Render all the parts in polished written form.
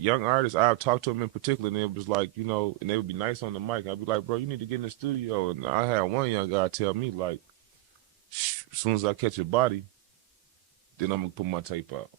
young artists, I've talked to them in particular, and it was like, and they would be nice on the mic. I'd be like, bro, you need to get in the studio. And I had one young guy tell me, like, as soon as I catch your body, then I'm going to put my tape out.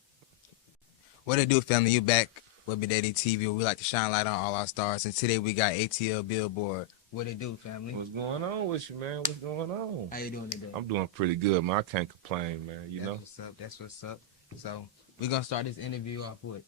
What it do, family? You back with Big Daddy TV, where we like to shine light on all our stars. And today we got ATL Billboard. What it do, family? What's going on with you, man? What's going on? How you doing today? I'm doing pretty good, man. I can't complain, man. That's what's up. That's what's up. So we're going to start this interview off with,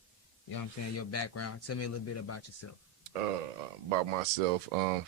you know what I'm saying, your background. Tell me a little bit about yourself. About myself, I'm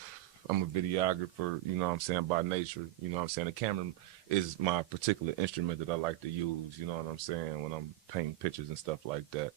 a videographer, you know what I'm saying, by nature. You know what I'm saying? The camera is my particular instrument that I like to use, you know what I'm saying, when I'm painting pictures and stuff like that.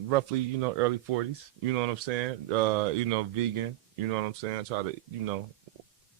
Roughly, early 40s, you know what I'm saying? Vegan, you know what I'm saying? Try to,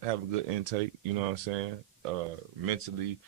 have a good intake, you know what I'm saying? Mentally,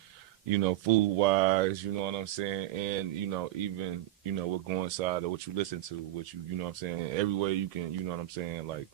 food-wise, you know what I'm saying? And, even, what go inside of what you listen to, you know what I'm saying? Every way you can, you know what I'm saying, like,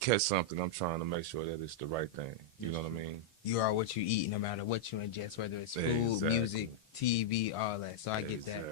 catch something, I'm trying to make sure that it's the right thing. You know what I mean? You are what you eat, no matter what you ingest, whether it's food, Exactly. music, TV, all that. So I get that.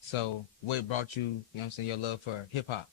So what brought you, you know what I'm saying, your love for hip hop?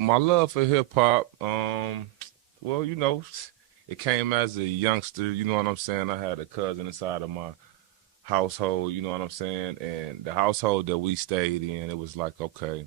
My love for hip hop, well, it came as a youngster, you know what I'm saying? I had a cousin inside of my household, you know what I'm saying? And the household that we stayed in, it was like, okay,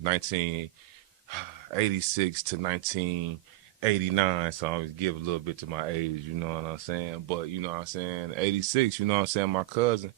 1986 to 1989, so I always give a little bit to my age, you know what I'm saying? But, you know what I'm saying, 86, you know what I'm saying, my cousin,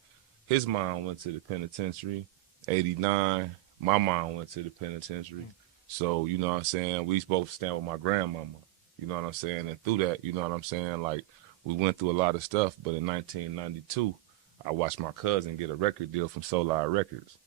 his mom went to the penitentiary. 89, my mom went to the penitentiary. So, you know what I'm saying, we both stand with my grandmama, you know what I'm saying? And through that, you know what I'm saying, like, we went through a lot of stuff, but in 1992, I watched my cousin get a record deal from Solar Records.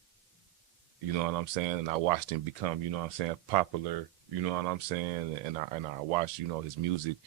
You know what I'm saying? And I watched him become, you know what I'm saying, popular, you know what I'm saying? And I watched, his music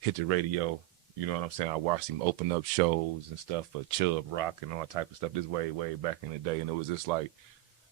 hit the radio, you know what I'm saying? I watched him open up shows and stuff for Chubb Rock and all type of stuff. This way, way back in the day. And it was just like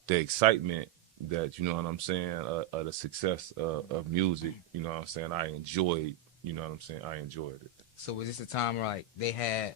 the excitement that, you know what I'm saying, of the success of music, you know what I'm saying? I enjoyed, you know what I'm saying? I enjoyed it. So was this a time where, like, they had,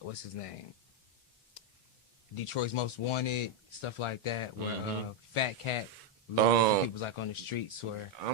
what's his name? Detroit's Most Wanted, stuff like that, where Fat Cat, people was like on the streets where you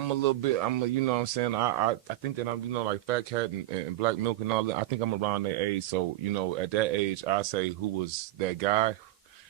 know what I'm saying, I think that I'm, like Fat Cat and Black Milk and all that, I think I'm around their age. So, at that age, I say who was that guy?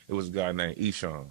It was a guy named Esham.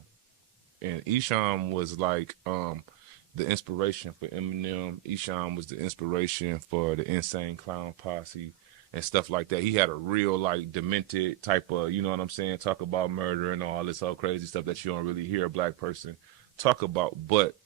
And Esham was like the inspiration for Eminem. Esham was the inspiration for the Insane Clown Posse and stuff like that. He had a real, like, demented type of, you know what I'm saying, talk about murder and all this all crazy stuff that you don't really hear a black person talk about. But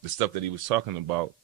the stuff that he was talking about,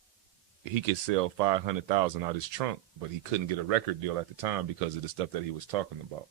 he could sell 500,000 out his trunk, but he couldn't get a record deal at the time because of the stuff that he was talking about.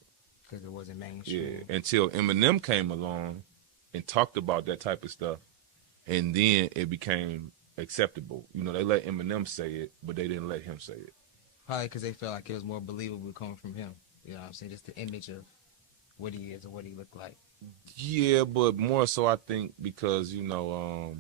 Because it wasn't mainstream. Yeah, until Eminem came along and talked about that type of stuff, and then it became acceptable. They let Eminem say it, but they didn't let him say it. Probably because they felt like it was more believable coming from him. You know what I'm saying? Just the image of what he is or what he looked like. Yeah, but more so I think because, the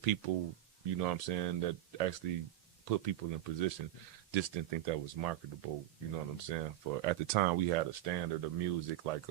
people, you know what I'm saying, that actually put people in position just didn't think that was marketable, you know what I'm saying? For at the time we had a standard of music, like,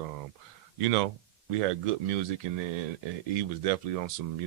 we had good music, and then he was definitely on some,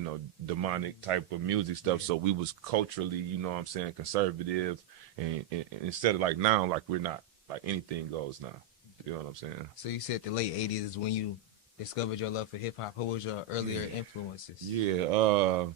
demonic type of music stuff. So we was culturally, you know what I'm saying, conservative, and instead of like now, like we're not, like anything goes now. You know what I'm saying? So you said the late 80s is when you discovered your love for hip hop. Who was your earlier influences? Yeah,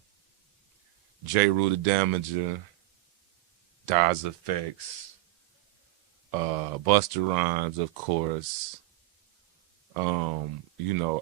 J. Rue the Damager, Daz Effects, Busta Rhymes, of course.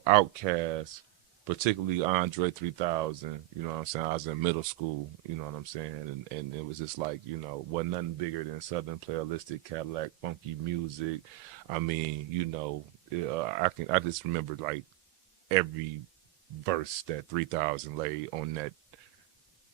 Outkast, particularly Andre 3000, you know what I'm saying? I was in middle school, you know what I'm saying? And it was just like, wasn't nothing bigger than Southern Playalistic, Cadillac, funky music. I mean, I just remember like every verse that 3000 laid on that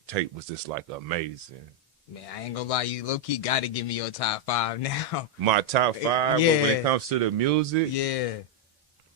tape was just like amazing. Man, I ain't gonna lie, you low-key gotta give me your top 5 now. My top 5? Yeah. When it comes to the music? Yeah.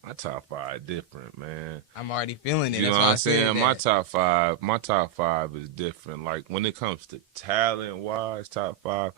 My top 5 different, man. I'm already feeling it. You know what I'm saying? My top five is different. Like when it comes to talent-wise, top 5,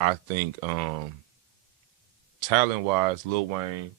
I think talent-wise, Lil Wayne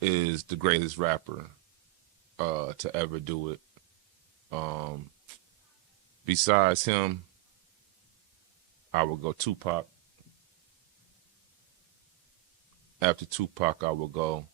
is the greatest rapper. to ever do it. Besides him, I would go Tupac. After Tupac, I would go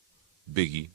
Biggie.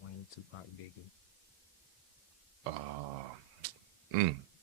Wayne, Tupac, Biggie.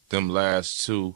Them last two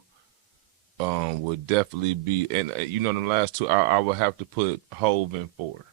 would definitely be, and you know, them last two, I would have to put Hove in 4.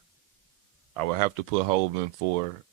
I would have to put Hove in 4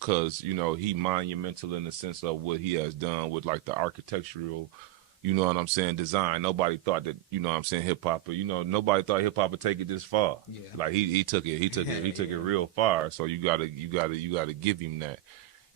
because, you know, he monumental in the sense of what he has done with like the architectural, you know what I'm saying, design. Nobody thought that, you know what I'm saying, hip hop, you know, nobody thought hip hop would take it this far. Yeah. Like he took it it real far. So you gotta give him that.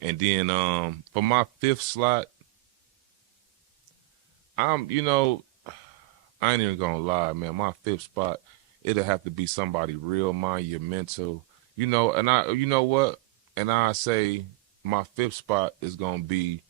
And then for my 5th slot, you know, I ain't even gonna lie, man. My 5th spot, it'll have to be somebody real monumental, you know. And you know what? And I say my 5th spot is gonna be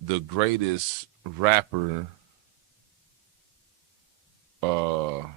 the greatest rapper to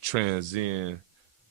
transcend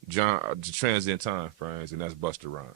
time frames, and that's Busta Rhymes.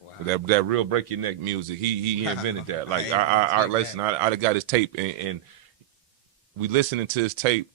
Wow. That real break your neck music, he invented that. Like I listen, I got his tape, and we listening to his tape.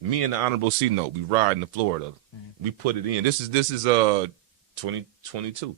Me and the Honorable C Note, we riding to Florida. We put it in. This is 2022.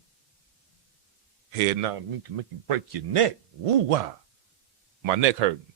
Head nod, make you break your neck. Woo wah. My neck hurting.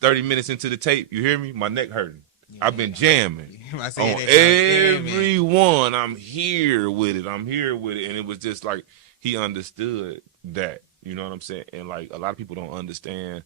30 minutes into the tape, you hear me? My neck hurting. Yeah, I've been jamming on every one. I'm here with it. And it was just like he understood that. You know what I'm saying? And like a lot of people don't understand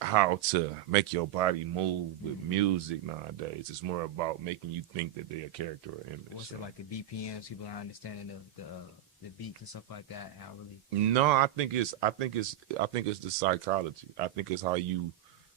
how to make your body move with music nowadays. It's more about making you think that they're a character or image. What's it like the BPMs? People not understanding the beats and stuff like that. How really? No, I think it's the psychology. I think it's how you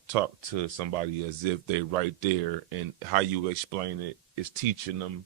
talk to somebody as if they're right there, and how you explain it is teaching them.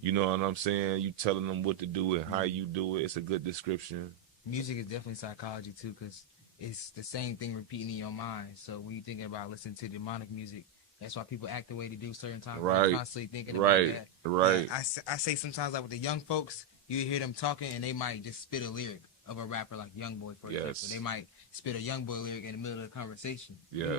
You know what I'm saying? You telling them what to do and how you do it. It's a good description. Music is definitely psychology too, because it's the same thing repeating in your mind. So when you're thinking about listening to demonic music, that's why people act the way they do certain times. Right. They're constantly thinking about that. Right. I say sometimes, like with the young folks, you hear them talking and they might just spit a lyric of a rapper like Youngboy, for example. They might spit a Youngboy lyric in the middle of the conversation. Yes. You're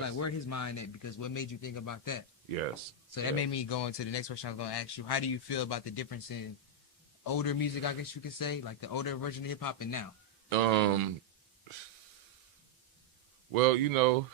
like, where'd his mind at? Because what made you think about that? Yes. So that made me go into the next question I was going to ask you. How do you feel about the difference in older music, I guess you could say, like the older version of hip hop and now? Well, you know,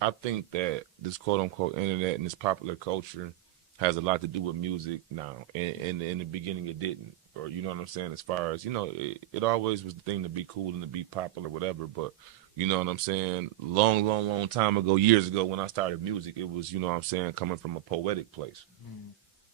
I think that this quote unquote internet and this popular culture has a lot to do with music now. And in the beginning it didn't. Or you know what I'm saying? As far as, you know, it always was the thing to be cool and to be popular, whatever. But you know what I'm saying? Long time ago, years ago, when I started music, it was, you know what I'm saying, coming from a poetic place.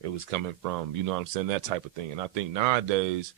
It was coming from, you know what I'm saying, that type of thing. And I think nowadays,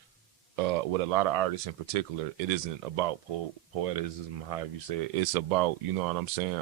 with a lot of artists in particular, it isn't about poeticism, however you say it. It's about, you know what I'm saying,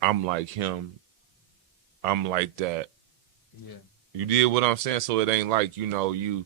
I'm like him, I'm like that. Yeah. You did what I'm saying? So it ain't like, you know, you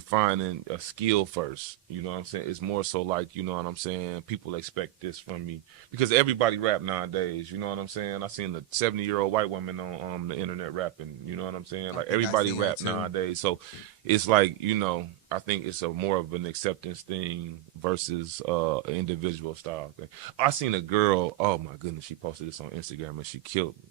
finding a skill first. You know what I'm saying? It's more so like, you know what I'm saying, people expect this from me. Because everybody rap nowadays, you know what I'm saying? I seen a 70-year-old white woman on the internet rapping, you know what I'm saying? Like everybody rap nowadays. So it's like, you know, I think it's a more of an acceptance thing versus an individual style thing. I seen a girl, oh my goodness, she posted this on Instagram and she killed me.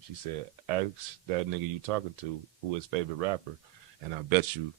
She said, ask that nigga you talking to who his favorite rapper, and I bet you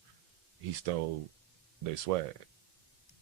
he stole their swag.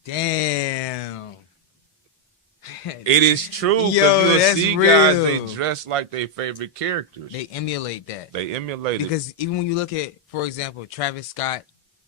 Damn. It is true. Yo, you'll that's see real. Guys, they dress like their favorite characters. They emulate that. They emulate it. Because even when you look at, for example, Travis Scott,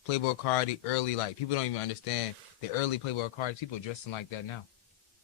Playboy Cardi, early, like, people don't even understand the early Playboy Cardi, people dressing like that now.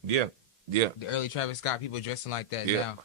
Yeah. The early Travis Scott, people dressing like that now.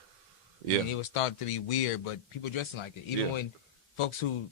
Yeah. And it was started to be weird, but people dressing like it. Even when folks who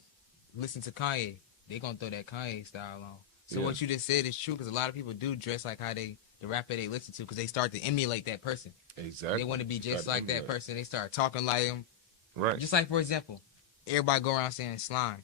listen to Kanye, they gonna throw that Kanye style on. So what you just said is true, because a lot of people do dress like how the rapper they listen to, because they start to emulate that person. Exactly. They want to be just like that person. They start talking like him. Right. Just like, for example, everybody go around saying Slime.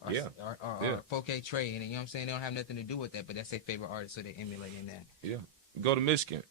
Or 4K Trey, and you know what I'm saying? They don't have nothing to do with that, but that's their favorite artist, so they're emulating that. Yeah. Go to Michigan.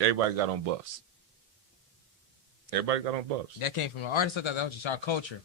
Everybody got on buffs. That came from an artist. I thought that was just our culture.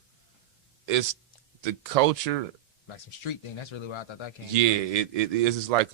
It's the culture Like some street thing. That's really where I thought that came from. Yeah, it is. It's like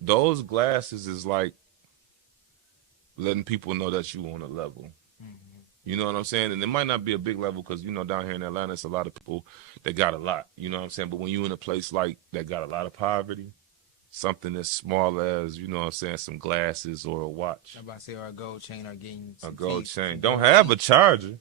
those glasses is like letting people know that you on a level. Mm-hmm. You know what I'm saying? And it might not be a big level because, down here in Atlanta, it's a lot of people that got a lot. You know what I'm saying? But when you in a place like that got a lot of poverty, something as small as, some glasses or a watch. I'm about to say, or a gold chain or getting a gold teeth, chain. Don't have a charger.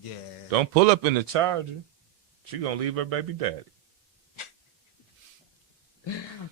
Yeah. Don't pull up in the charger. She gonna leave her baby daddy.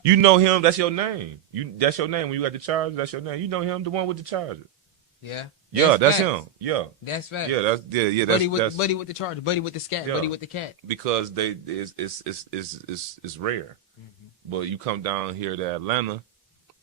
You know him, that's your name. That's your name when you got the charger, that's your name. You know him, the one with the charger. Yeah. Yeah, that's him. Yeah. That's fact. Yeah, that's buddy with the charger, buddy with the scat, buddy with the cat. Because it's rare. Mm-hmm. But you come down here to Atlanta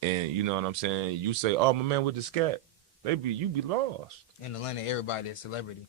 and you know what I'm saying, you say, "Oh, my man with the scat." You be lost. In Atlanta, everybody is a celebrity.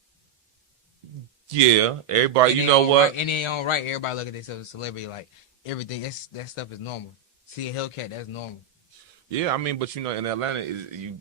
Yeah, everybody, you know what? Right, and they on right, everybody look at themselves as a celebrity. Like, everything, that stuff is normal. See a Hellcat, that's normal. Yeah, I mean, but in Atlanta,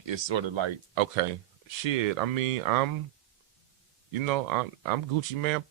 it's sort of like, okay, shit. I mean, I'm Gucci man.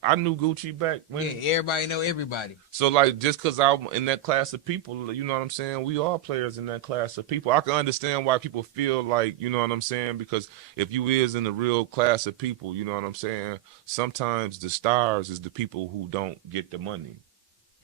I knew Gucci back when. Yeah, everybody know everybody. So, like, just because I'm in that class of people, you know what I'm saying? We are players in that class of people. I can understand why people feel like, you know what I'm saying? Because if you is in the real class of people, you know what I'm saying? Sometimes the stars is the people who don't get the money.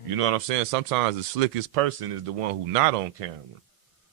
You know what I'm saying? Sometimes the slickest person is the one who not on camera.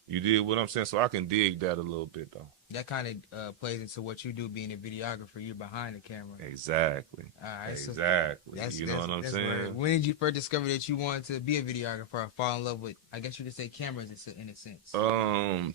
You dig what I'm saying? So I can dig that a little bit, though. That kind of plays into what you do being a videographer. You're behind the camera. Exactly. All right, exactly. So you know what I'm saying? Right. When did you first discover that you wanted to be a videographer or fall in love with, I guess you could say, cameras in a sense?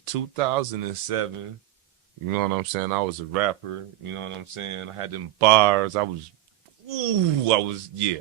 2007. You know what I'm saying? I was a rapper. You know what I'm saying? I had them bars.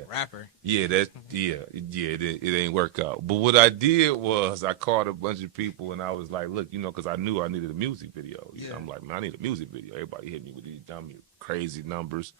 Rapper. Yeah, it ain't work out. But what I did was I called a bunch of people and I was like, look, because I knew I needed a music video. I'm like, man, I need a music video. Everybody hit me with these dumb, crazy numbers.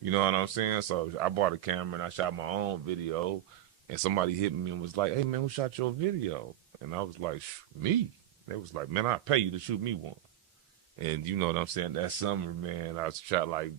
You know what I'm saying? So I bought a camera and I shot my own video. And somebody hit me and was like, hey, man, who shot your video? And I was like, me? They was like, man, I'll pay you to shoot me one. And you know what I'm saying? That summer, man, I shot like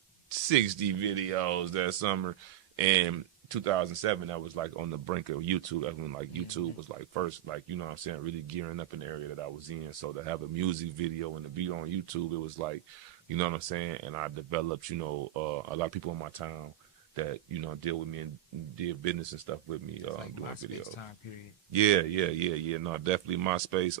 60 videos that summer. And 2007, that was like on the brink of YouTube. That's when like YouTube was like first, like, you know what I'm saying, really gearing up in the area that I was in. So to have a music video and to be on YouTube, it was like, you know what I'm saying? And I developed, a lot of people in my town that, deal with me and did business and stuff with me, like doing MySpace videos. Time period. Yeah. No, definitely MySpace,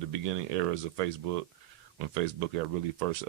the beginning eras of Facebook, when Facebook had really first,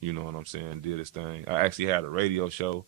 you know what I'm saying, did its thing. I actually had a radio show,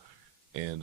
and,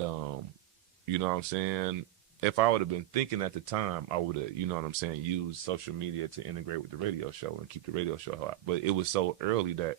you know what I'm saying, if I would have been thinking at the time, I would have, you know what I'm saying, used social media to integrate with the radio show and keep the radio show hot. But it was so early that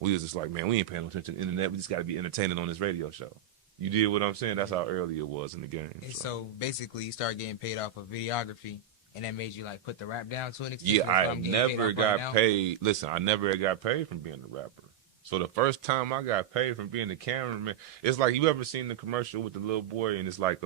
we was just like, man, we ain't paying attention to the internet. We just got to be entertaining on this radio show. You did what I'm saying? That's how early it was in the game. And so basically, you started getting paid off of videography, and that made you like put the rap down to an extent. Yeah, I never got paid. Listen, I never got paid from being a rapper. So the first time I got paid from being a cameraman, it's like, you ever seen the commercial with the little boy, and it's like,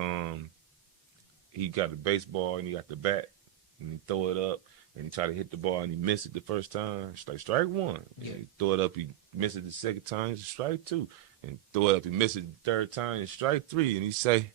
he got the baseball and he got the bat, and he throw it up, and he try to hit the ball and he miss it the first time. It's like strike one. Yeah. He throw it up, he miss it the second time, it's strike two. And throw it up, he miss it the third time, it's strike three. And he say,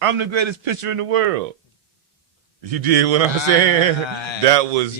I'm the greatest pitcher in the world. You did what I'm saying? That was,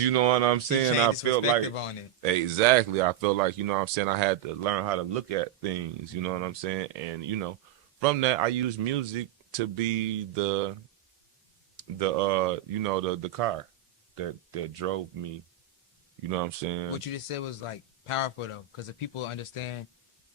you know what I'm saying? I felt like, exactly. I felt like, you know what I'm saying, I had to learn how to look at things, you know what I'm saying? And, from that, I used music to be the car that drove me, you know what I'm saying? What you just said was like powerful though, because if people understand,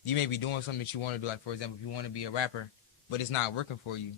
you may be doing something that you want to do, like for example, if you want to be a rapper, but it's not working for you,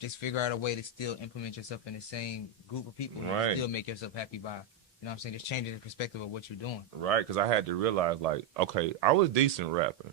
just figure out a way to still implement yourself in the same group of people and still make yourself happy by, you know what I'm saying, just changing the perspective of what you're doing. Right, because I had to realize, like, okay, I was decent rapping,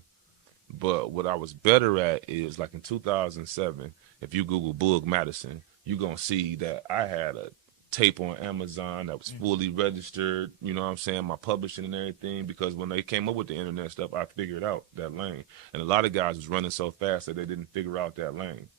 but what I was better at is, like, in 2007, if you Google Boog Madison, you're going to see that I had a tape on Amazon that was fully registered, you know what I'm saying, my publishing and everything, because when they came up with the internet stuff, I figured out that lane. And a lot of guys was running so fast that they didn't figure out that lane.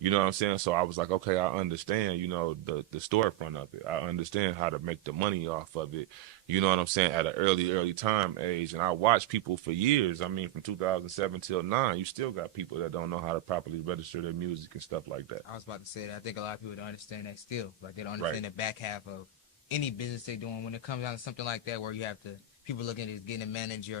You know what I'm saying? So I was like, okay, I understand, you know, the storefront of it. I understand how to make the money off of it. You know what I'm saying? At an early time age. And I watched people for years. I mean, from 2007 till 9, you still got people that don't know how to properly register their music and stuff like that. I was about to say that. I think a lot of people don't understand that still. Like, they don't Right. understand the back half of any business they're doing when it comes down to something like that, where you have to, people looking at getting a manager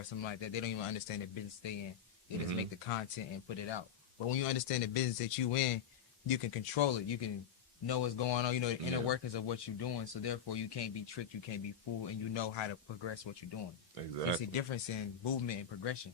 or something like that. They don't even understand the business they in. They just make the content and put it out. But when you understand the business that you in, you can control it. You can know what's going on. You know the inner workings of what you're doing. So therefore, you can't be tricked. You can't be fooled, and you know how to progress what you're doing. Exactly. There's a difference in movement and progression,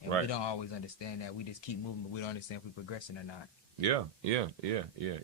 and we don't always understand that. We just keep moving, but we don't understand if we're progressing or not. Yeah. You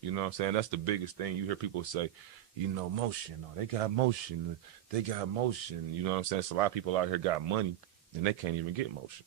know what I'm saying? That's the biggest thing. You hear people say, you know, motion. Oh, they got motion. They got motion. You know what I'm saying? So a lot of people out here got money, and they can't even get motion.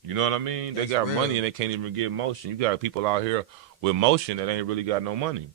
You know what I mean? They got money and they can't even get motion. You got people out here with motion that ain't really got no money.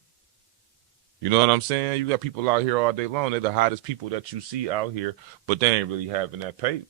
You know what I'm saying? You got people out here all day long. They're the hottest people that you see out here, but they ain't really having that pay.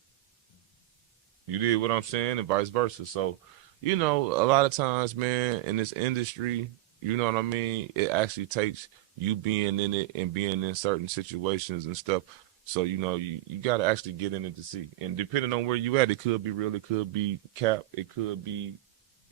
You did what I'm saying, and vice versa. So, you know, a lot of times, man, in this industry, you know what I mean? It actually takes you being in it and being in certain situations and stuff. So, you know, you got to actually get in it to see. And depending on where you at, it could be real, it could be cap, it could be,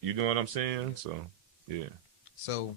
you know what I'm saying? So, yeah. So,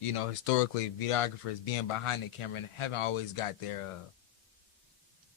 you know, historically, videographers being behind the camera haven't always got their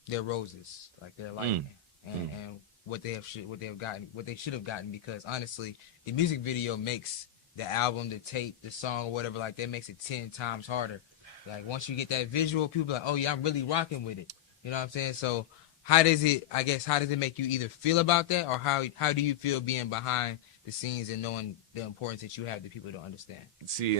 roses, like their lighting, and what they should have gotten, because honestly, the music video makes the album, the tape, the song, or whatever, like that makes it 10 times harder. Like once you get that visual, people are like, oh yeah, I'm really rocking with it. You know what I'm saying? So how does it make you either feel about that, or how do you feel being behind the scenes and knowing the importance that you have that people don't understand? See,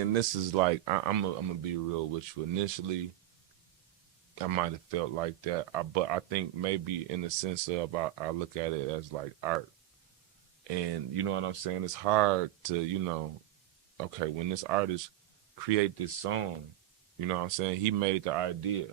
and this is like, I'm gonna be real with you. Initially, I might have felt like that, but I think maybe in the sense of I look at it as like art, and you know what I'm saying. It's hard to, you know, okay, when this artist create this song, you know what I'm saying. He made the idea.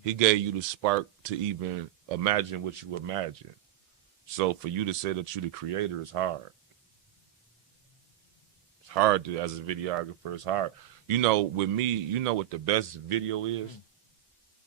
He gave you the spark to even imagine what you imagine. So for you to say that you're the creator is hard. It's hard to, as a videographer, it's hard. You know, with me, you know what the best video is?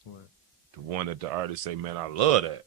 What? The one that the artist say, man, I love that.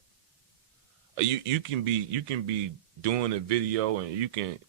You can be doing a video and you can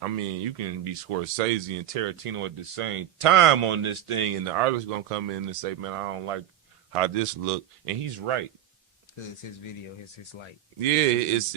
be Scorsese and Tarantino at the same time on this thing, and the artist gonna come in and say, man, I don't like how this look, and he's right. Because it's his video, it's his light. Yeah, it's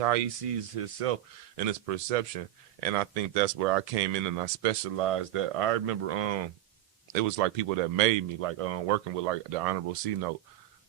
how he sees himself and his perception, and I think that's where I came in and I specialized that. I remember it was like people that made me, like working with like the Honorable C Note,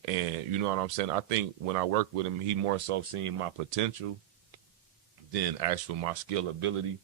and you know what I'm saying. I think when I worked with him, he more so seeing my potential than actual my skill ability.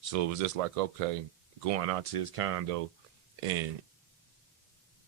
So it was just like, okay, going out to his condo and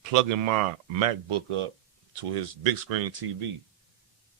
plugging my MacBook up to his big screen TV,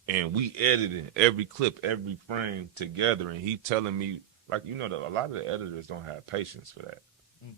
and we editing every clip, every frame together, and he telling me, like, you know, a lot of the editors don't have patience for that.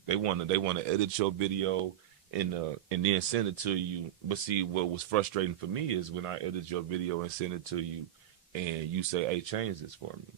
They want to edit your video and then send it to you. But see, what was frustrating for me is when I edit your video and send it to you, and you say, hey, change this for me.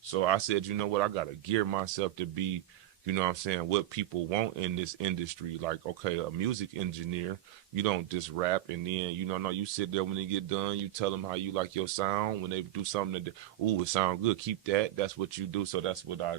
So I said, you know what, I gotta gear myself to be, you know what I'm saying, what people want in this industry. Like, okay, a music engineer, you don't just rap and then, you know, no, you sit there when they get done, you tell them how you like your sound. When they do something that, ooh, it sound good, keep that. That's what you do. So that's what I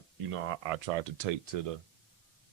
tried to take to the,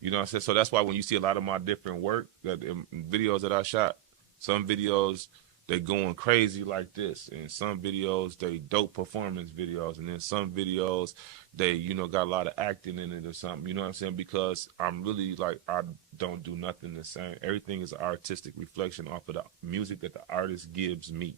you know what I'm saying? So that's why when you see a lot of my different work, that videos that I shot, some videos, they going crazy like this, and some videos they dope performance videos, and then some videos they, you know, got a lot of acting in it or something, you know what I'm saying? Because I'm really like, I don't do nothing the same. Everything is an artistic reflection off of the music that the artist gives me.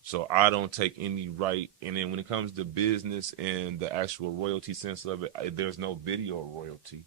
So I don't take any right. And then when it comes to business and the actual royalty sense of it, there's no video royalty.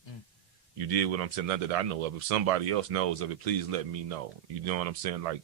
You did what I'm saying, not that I know of. If somebody else knows of it, please let me know. You know what I'm saying? Like,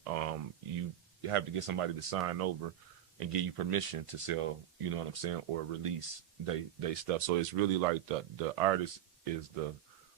you have to get somebody to sign over and give you permission to sell, you know what I'm saying, or release they stuff. So it's really like the artist is the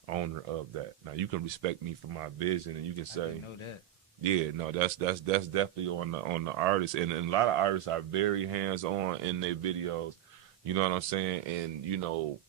owner of that. Now you can respect me for my vision, and you can say, I didn't know that. Yeah, no, that's definitely on the artist, and a lot of artists are very hands on in their videos. You know what I'm saying, and you know,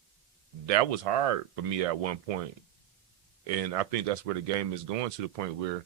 that was hard for me at one point. And I think that's where the game is going, to the point where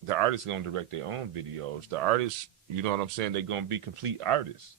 the artists are going to direct their own videos. The artists, you know what I'm saying, they're going to be complete artists.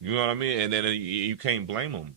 You know what I mean? And then you can't blame them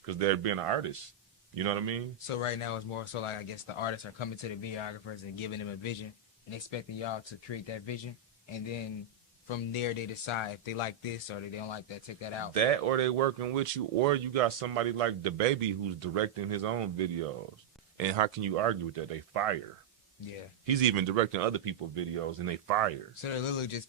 because they're being an artist. You know what I mean? So right now it's more so like, I guess the artists are coming to the videographers and giving them a vision and expecting y'all to create that vision. And then from there they decide if they like this or they don't like that, take that out. That, or they working with you, or you got somebody like the baby who's directing his own videos. And how can you argue with that? They fire. Yeah. He's even directing other people's videos, and they fire. So they're literally just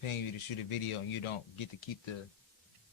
paying you to shoot a video, and you don't get to keep the,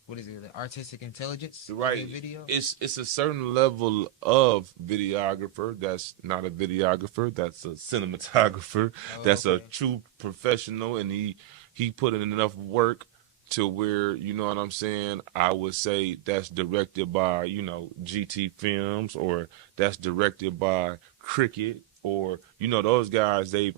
what is it, the artistic intelligence? Right. Of the video? It's a certain level of videographer that's not a videographer. That's a cinematographer. That's a true professional, and he put in enough work to where, you know what I'm saying, I would say that's directed by, you know, GT Films, or that's directed by Cricket, or, you know, those guys, they've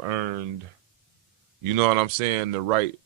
earned, you know what I'm saying, the right,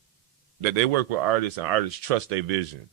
that they work with artists, and artists trust their vision.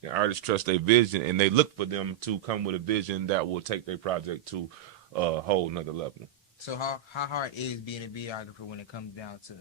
The artists trust their vision, and they look for them to come with a vision that will take their project to a whole nother level. So how hard is being a videographer when it comes down to,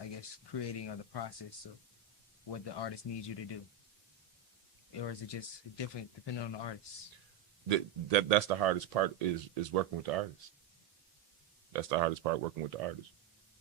I guess, creating or the process of what the artist needs you to do? Or is it just different depending on the artist? That's the hardest part, is working with the artist. That's the hardest part, working with the artist.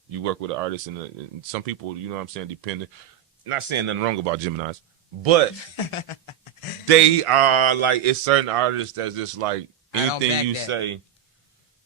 You work with the artist, and some people, you know what I'm saying, dependent. Not saying nothing wrong about Geminis, but they are like, it's certain artists that's just like, anything you say,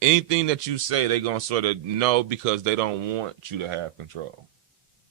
anything that you say, they gonna sort of know, because they don't want you to have control.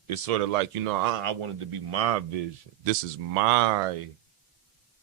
It's sort of like, you know, I wanted to be my vision. This is my,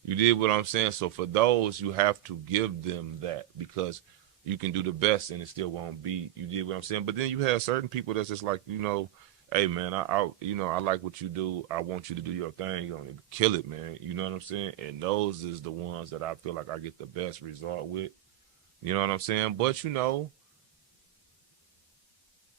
you did what I'm saying? So for those, you have to give them that, because you can do the best and it still won't be, you did what I'm saying? But then you have certain people that's just like, you know, hey man, I you know, I like what you do. I want you to do your thing. You're gonna kill it, man. You know what I'm saying? And those is the ones that I feel like I get the best result with. You know what I'm saying? But you know,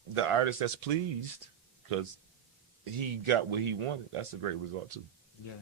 the artist that's pleased because he got what he wanted, that's a great result too. Yeah.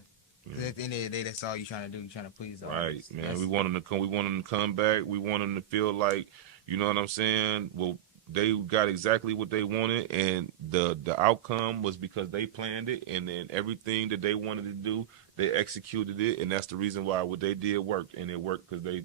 Because at the end of the day, that's all you're trying to do. You're trying to please the artist. Right, man. We want them to come. We want them to come back. We want them to feel like, you know what I'm saying? Well, they got exactly what they wanted, and the outcome was because they planned it, and then everything that they wanted to do, they executed it, and that's the reason why what they did worked, and it worked because they,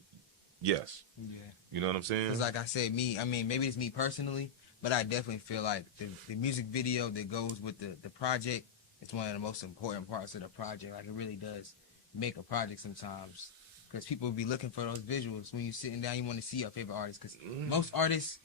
yes. Yeah. You know what I'm saying? Because like I said, maybe it's me personally, but I definitely feel like the music video that goes with the project, it's one of the most important parts of the project. Like, it really does make a project sometimes, because people will be looking for those visuals when you're sitting down. You want to see your favorite artist, because most artists,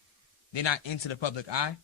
they're not into the public eye.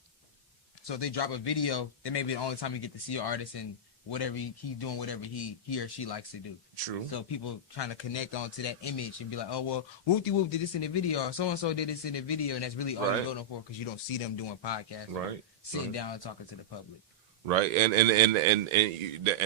So if they drop a video, then maybe the only time you get to see your artist and whatever he's doing, whatever he or she likes to do. True. So people trying to connect onto that image and be like, oh, well, Whoop-de-Whoop did this in the video, or so-and-so did this in the video, and that's really all you're going for, because you don't see them doing podcasts. Right. Sitting down and talking to the public. Right, and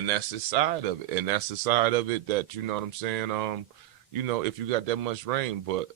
that's the side of it, and that's the side of it that, you know what I'm saying. You know, if you got that much rain, but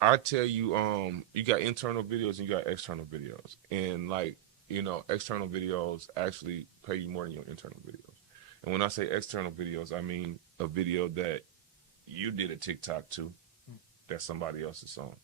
I tell you, you got internal videos and you got external videos, and like, you know, external videos actually pay you more than your internal videos. And when I say external videos, I mean a video that you did a TikTok to, that's somebody else's song.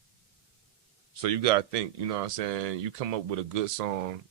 So you gotta think, you know what I'm saying. You come up with a good song.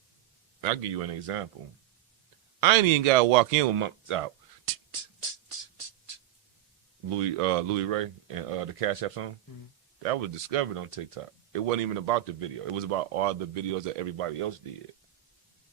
I'll give you an example. I ain't even gotta walk in with my out. Louis Ray and the Cash App song. That was discovered on TikTok. It wasn't even about the video. It was about all the videos that everybody else did.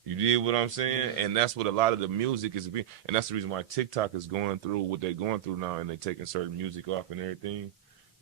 You did what I'm saying? And that's what a lot of the music is being. And that's the reason why TikTok is going through what they're going through now, and they're taking certain music off and everything,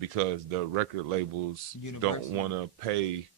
because the record labels don't want to pay,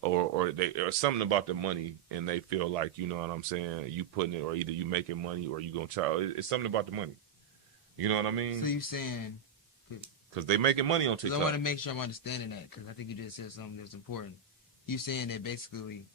or something about the money, and they feel like, you know what I'm saying, you putting it, or either you making money or you going to charge. It's something about the money. You know what I mean? So you saying... Because they making money on TikTok. I want to make sure I'm understanding that, because I think you just said something that's important. You saying that basically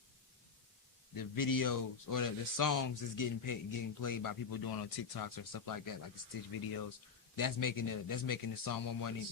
the videos or the songs is getting played by people doing on TikToks or stuff like that, like the Stitch videos. That's making the song more money.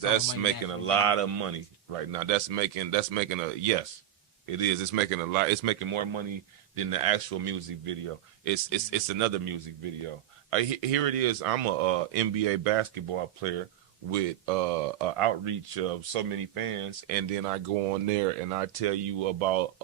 That's making a lot of money right now. That's making a, yes, it is. It's making a lot. It's making more money than the actual music video. It's another music video. Here it is. I'm a NBA basketball player with a outreach of so many fans, and then I go on there and I tell you about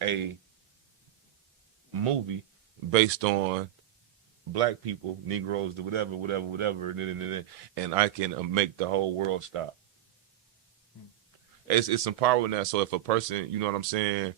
a movie based on black people, Negroes, whatever, and I can make the whole world stop. It's empowering that. So if a person, you know what I'm saying,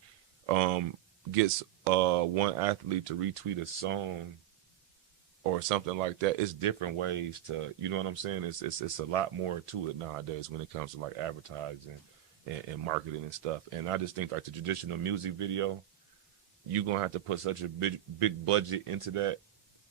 gets one athlete to retweet a song or something like that, it's different ways to, you know what I'm saying. It's a lot more to it nowadays when it comes to like advertising and marketing and stuff. And I just think like the traditional music video, you're gonna have to put such a big budget into that,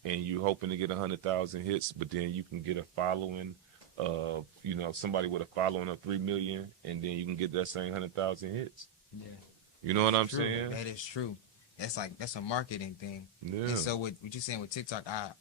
and you're hoping to get 100,000 hits, but then you can get a following of, you know, somebody with a following of 3 million, and then you can get that same 100,000 hits. Yeah, you know what I'm saying? That is true. That's a marketing thing. Yeah. And so what you're saying with TikTok, I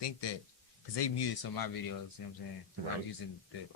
think that because they muted some of my videos, you know what I'm saying? Right. I'm using the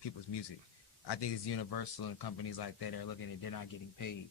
people's music. I think it's Universal and companies like that are looking at they're not getting paid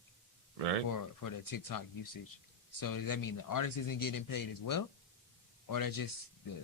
for their TikTok usage. So does that mean the artist isn't getting paid as well, or that's just the?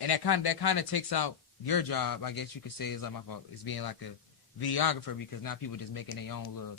And that kind of takes out your job, I guess you could say, is like my fault. It's being like a videographer because now people just making their own little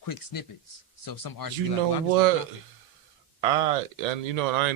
quick snippets. So some artists, you know what, I ain't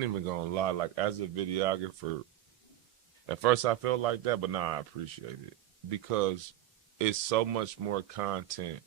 even gonna lie. Like as a videographer, at first I felt like that, but now I appreciate it because it's so much more content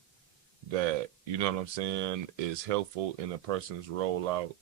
that, you know what I'm saying, is helpful in a person's rollout.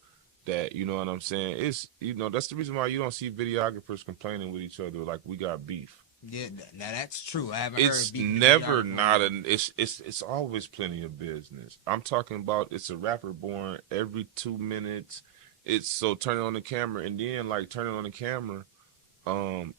That, you know what I'm saying, it's, you know, that's the reason why you don't see videographers complaining with each other like we got beef. Yeah, now that's true. I haven't it's heard beef. Never not an. It's always plenty of business. I'm talking about it's a rapper born every 2 minutes. It's so turn it on the camera, and then like turn it on the camera.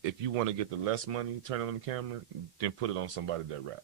If you want to get the less money, turn it on the camera, then put it on somebody that rap.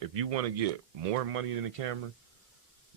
If you want to get more money than the camera,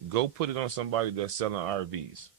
go put it on somebody that's selling RVs.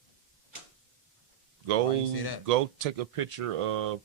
Go take a picture of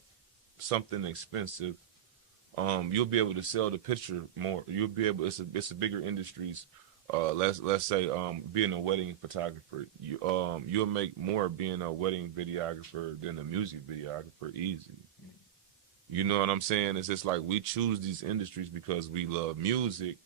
something expensive. You'll be able to sell the picture more. You'll be able. It's a bigger industries. Let's say being a wedding photographer, you'll make more being a wedding videographer than a music videographer easy. You know what I'm saying? It's just like we choose these industries because we love music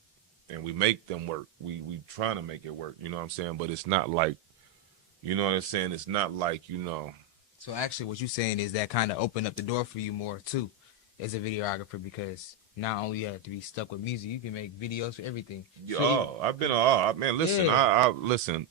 and we make them work. We trying to make it work. You know what I'm saying? But it's not like, you know what I'm saying? It's not like, you know. So actually what you're saying is that kind of opened up the door for you more too as a videographer, because not only you have to be stuck with music, you can make videos for everything. I've been man, listen, yeah. Listen,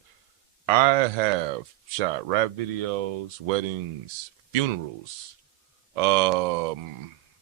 I have shot rap videos, weddings, funerals,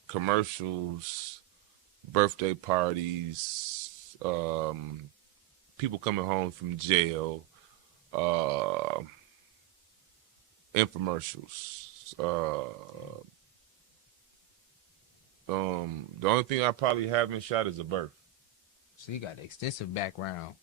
commercials, birthday parties, people coming home from jail, infomercials. The only thing I probably haven't shot is a birth. So you got an extensive background.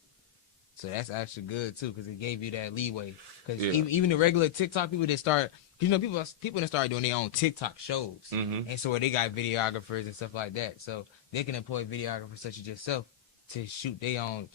So that's actually good too, because it gave you that leeway. Because even the regular TikTok people that start, you know, people that start doing their own TikTok shows, and so they got videographers and stuff like that. So they can employ videographers such as yourself to shoot their own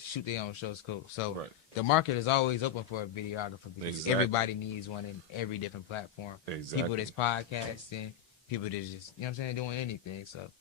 shows. Cool. So the market is always open for a videographer because everybody needs one in every different platform. Exactly. People that's podcasting, people that's just, you know what I'm saying, doing anything. So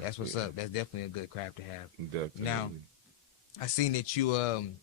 that's what's up. That's definitely a good craft to have. Definitely. Now, I seen that you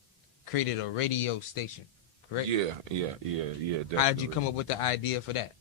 created a radio station, correct? Yeah, definitely. How did you come up with the idea for that?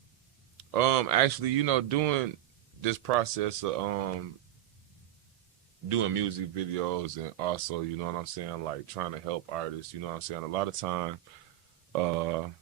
Actually, you know, doing this process of doing music videos and also, you know what I'm saying, like trying to help artists, you know what I'm saying, a lot of time,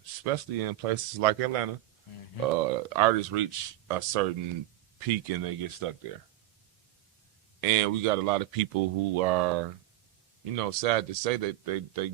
especially in places like Atlanta, artists reach a certain peak and they get stuck there. And we got a lot of people who are, you know, sad to say that they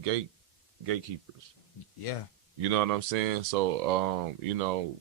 gatekeepers. Yeah. You know what I'm saying? So, you know,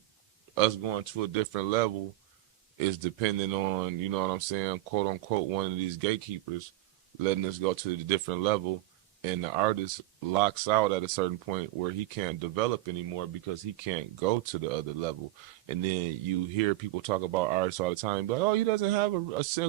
us going to a different level is dependent on, you know what I'm saying, quote unquote, one of these gatekeepers letting us go to the different level, and the artist locks out at a certain point where he can't develop anymore because he can't go to the other level. And then you hear people talk about artists all the time, like, oh, he doesn't have a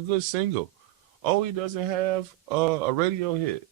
good single. Oh, he doesn't have a radio hit.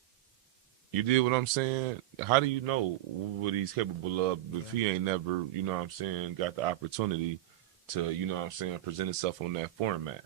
You did what I'm saying? How do you know what he's capable of if he ain't never, you know what I'm saying, got the opportunity to, you know what I'm saying, present itself on that format.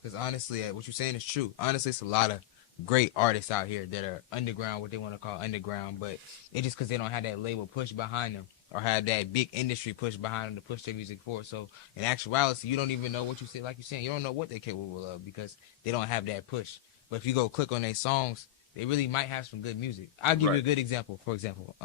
Because honestly, what you're saying is true. Honestly, it's a lot of great artists out here that are underground, what they want to call underground, but it's just because they don't have that label push behind them or have that big industry push behind them to push their music forward. So in actuality, you don't even know what you say. Like you're saying, you don't know what they're capable of because they don't have that push. But if you go click on their songs, they really might have some good music. I'll give you a good example. For example,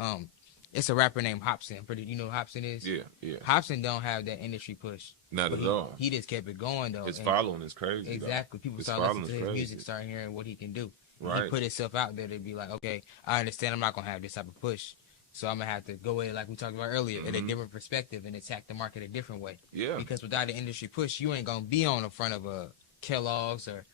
it's a rapper named Hopsin. You know who Hopsin is? Yeah. Hopsin don't have that industry push. Not at all. He just kept it going though. His following is crazy. Exactly. People start listening to his music, start hearing what he can do. Right. He put himself out there to be like, okay, I understand I'm not gonna have this type of push, so I'm gonna have to go in like we talked about earlier in a different perspective and attack the market a different way. Yeah. Because without the industry push, you ain't gonna be on the front of a Kellogg's or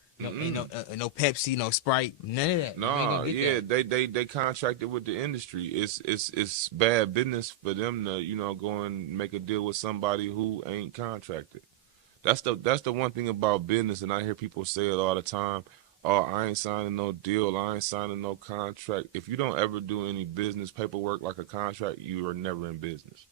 no Pepsi, no Sprite, none of that. No, yeah, they contracted with the industry. It's bad business for them to, you know, go and make a deal with somebody who ain't contracted. That's the one thing about business, and I hear people say it all the time. Oh, I ain't signing no deal. I ain't signing no contract. If you don't ever do any business paperwork like a contract, you are never in business.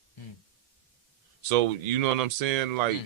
So you know what I'm saying? Like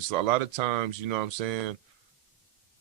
so a lot of times, you know what I'm saying,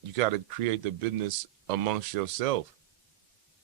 you got to create the business amongst yourself.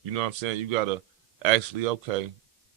You know what I'm saying? You got to actually, okay,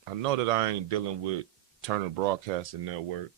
I know that I ain't dealing with Turner Broadcasting Network,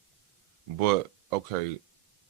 but okay,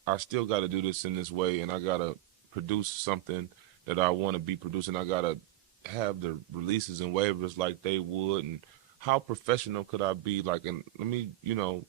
I still got to do this in this way, and I got to produce something that I want to be producing. I got to have the releases and waivers like they would, and how professional could I be? Like, and let me, you know,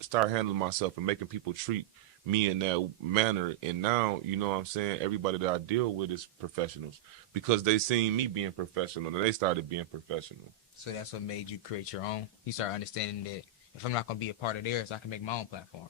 start handling myself and making people treat me in that manner. And now, you know what I'm saying, everybody that I deal with is professionals because they seen me being professional and they started being professional. So that's what made you create your own. You start understanding that if I'm not going to be a part of theirs, I can make my own platform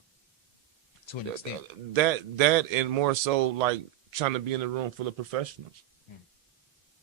to an extent. That and more so like trying to be in a room full of professionals.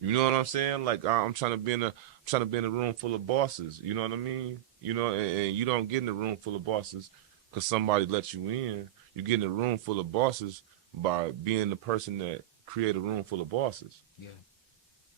You know what I'm saying? Like I'm trying to be in a room full of bosses. You know what I mean? You know, and you don't get in a room full of bosses because somebody let you in. You get in a room full of bosses by being the person that create a room full of bosses. Yeah,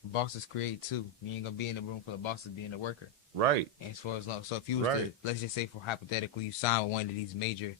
bosses create too. You ain't gonna be in a room full of bosses being a worker. Right. And as far as long, so if you was to, let's just say for hypothetically, you sign with one of these major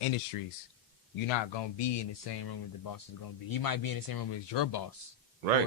industries, you're not gonna be in the same room as the boss is gonna be. He might be in the same room as your boss, right,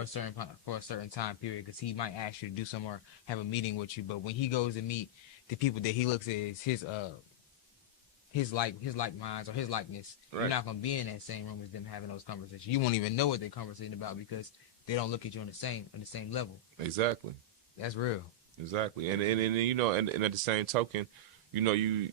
for a certain time period, because he might ask you to do something or have a meeting with you. But when he goes and meet the people that he looks at as his like minds or his likeness, you're not gonna be in that same room as them having those conversations. You won't even know what they're conversating about because they don't look at you on the same level. Exactly. That's real. Exactly. And you know, and at the same token, you know, you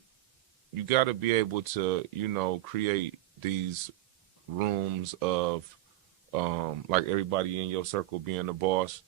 got to be able to, you know, create these rooms of like everybody in your circle being the boss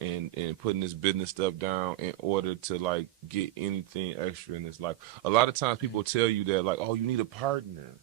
and putting this business stuff down in order to like get anything extra in this life. A lot of times people tell you that like, oh, you need a partner.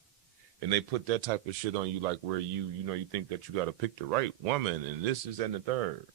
And they put that type of shit on you, like where you know, you think that you got to pick the right woman and this is and the third.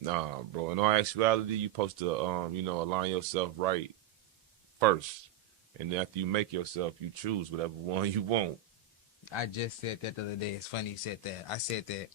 Nah, bro. In all actuality, you supposed to, you know, align yourself right first. And after you make yourself, you choose whatever one you want. I just said that the other day. It's funny you said that. I said that,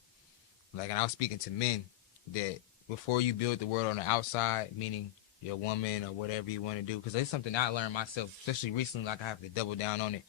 like, and I was speaking to men, that before you build the world on the outside, meaning your woman or whatever you want to do, because it's something I learned myself, especially recently, like I have to double down on it.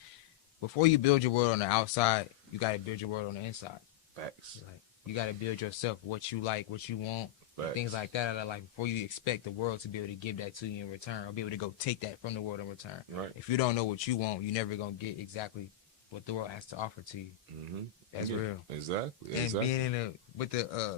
Before you build your world on the outside, you got to build your world on the inside. Facts. Like, you got to build yourself, what you like, what you want, things like that. Like, before you expect the world to be able to give that to you in return or be able to go take that from the world in return. Right. If you don't know what you want, you're never going to get exactly what the world has to offer to you. Mm-hmm. That's real. Exactly. And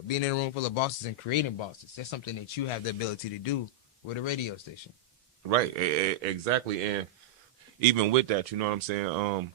being in a room full of bosses and creating bosses, that's something that you have the ability to do with a radio station. Right. Exactly. And even with that, you know what I'm saying?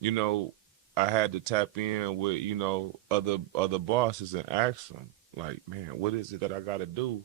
You know, I had to tap in with, you know, other bosses and ask them, like, man, what is it that I got to do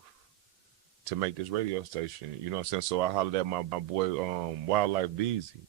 to make this radio station? You know what I'm saying? So I hollered at my boy, Wildlife Beezy.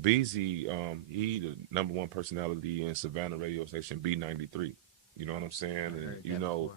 Beezy, he the number one personality in Savannah radio station B93. You know what I'm saying? And, you know,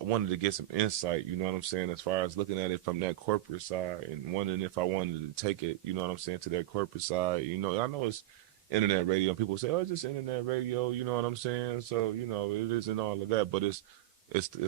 I wanted to get some insight, you know what I'm saying, as far as looking at it from that corporate side and wondering if I wanted to take it, you know what I'm saying, to that corporate side. You know, I know it's internet radio. People say, oh, it's just internet radio, you know what I'm saying? So, you know, it isn't all of that, but it's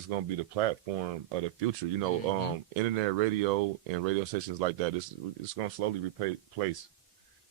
going to be the platform of the future. You know, internet radio and radio stations like that, it's going to slowly replace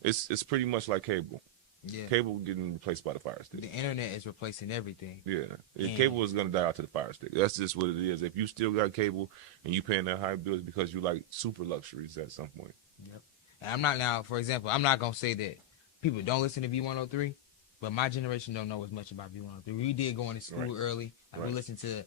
It's pretty much like cable. Yeah. Cable getting replaced by the Fire Stick. The internet is replacing everything. Yeah. Cable is gonna die out to the Fire Stick. That's just what it is. If you still got cable and you paying that high bills because you like super luxuries at some point. Yep. And I'm not now, for example, I'm not gonna say that people don't listen to V103, but my generation don't know as much about V103. We did go into school early. We listened to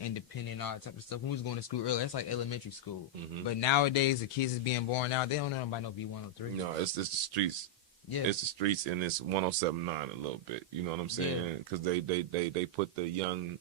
independent, all that type of stuff. When we was going to school early, that's like elementary school. But nowadays, the kids is being born now. They don't know about no V103. No, it's the streets. Yeah. It's the streets, and it's 107.9 a little bit. You know what I'm saying? Because they put the young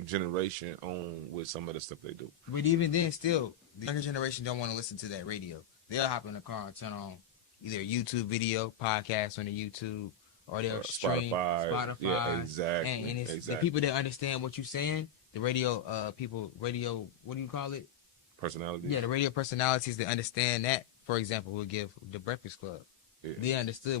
generation on with some of the stuff they do. But even then, still, the younger generation don't want to listen to that radio. They'll hop in the car and turn on either a YouTube video, podcast on the YouTube, or they'll stream Spotify. Yeah, exactly. And it's the people that understand what you're saying, the radio people, what do you call it? Personalities. Yeah, the radio personalities that understand that, for example, will give The Breakfast Club. Yeah. They understood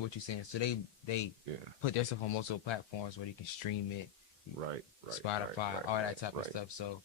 what you're saying, so they put their stuff on multiple platforms where you can stream it, right, Spotify, all that type of stuff. So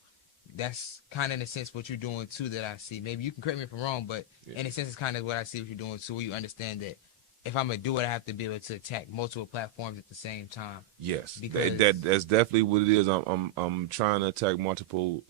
that's kind of in a sense what you're doing too. That I see. Maybe you can correct me if I'm wrong, but in a sense, it's kind of what I see what you're doing too. Where you understand that if I'm gonna do it, I have to be able to attack multiple platforms at the same time. Yes, that's definitely what it is. I'm trying to attack multiple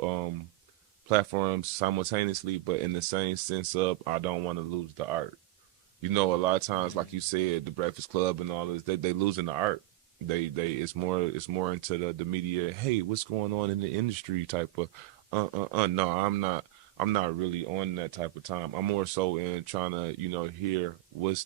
platforms simultaneously, but in the same sense of I don't want to lose the art. You know, a lot of times, like you said, the Breakfast Club and all this, they losing the art. It's more into the media. Hey, what's going on in the industry type of. No, I'm not really on that type of time. I'm more so in trying to hear what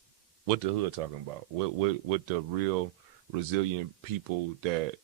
the hood talking about. What the real resilient people that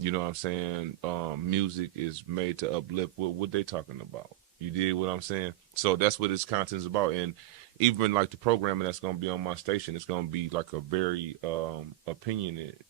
what I'm saying. Music is made to uplift. What they talking about. You did what I'm saying. So that's what this content is about. And even like the programming that's going to be on my station, it's going to be like a very opinionated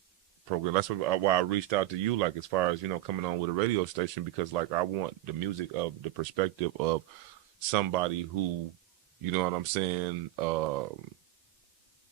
program. That's why I reached out to you, like as far as coming on with a radio station, because like I want the music of the perspective of somebody who, you know what I'm saying. For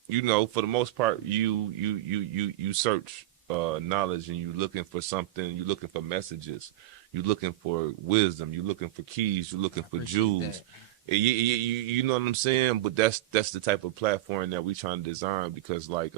the most part, you search knowledge and you looking for something. You looking for messages. You looking for wisdom. You looking for keys. You looking for jewels. You know what I'm saying? But that's the type of platform that we trying to design, because like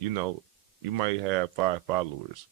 you might have 5 followers,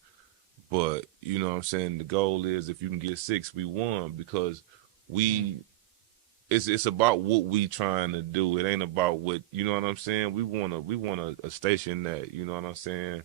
but you know what I'm saying, the goal is if you can get 6, we won, because it's about what we trying to do. It ain't about what, you know what I'm saying? We want a station that, you know what I'm saying,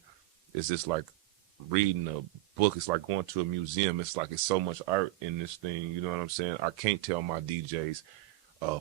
it's just like reading a book. It's like going to a museum. It's like it's so much art in this thing, you know what I'm saying? I can't tell my DJs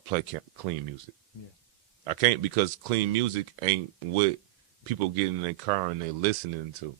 play clean music. Yeah. I can't, because clean music ain't what people get in their car and they listening to.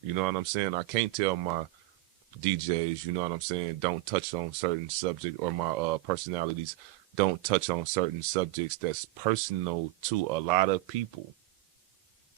You know what I'm saying? I can't tell my DJs, you know what I'm saying, don't touch on certain subject, or my personalities don't touch on certain subjects that's personal to a lot of people.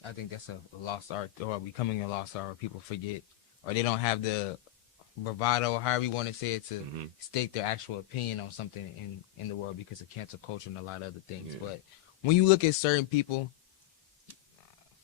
I think that's a lost art, or becoming a lost art, or people forget, or they don't have the bravado, or however you want to say it, to state their actual opinion on something in the world, because of cancel culture and a lot of other things. Yeah. But when you look at certain people,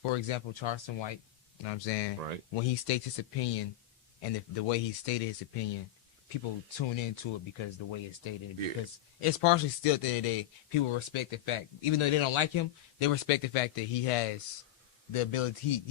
for example, Charleston White, you know what I'm saying? Right. When he states his opinion, and the way he stated his opinion, people tune into it because the way it's stated. Because it's partially still, at the end of the day, people respect the fact, even though they don't like him, they respect the fact that he has the ability,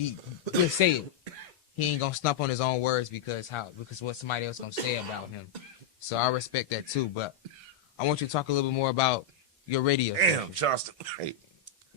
he'll say it. He ain't gonna stump on his own words because what somebody else gonna say about him. So I respect that too. But I want you to talk a little bit more about your radio station. Charleston. Hey.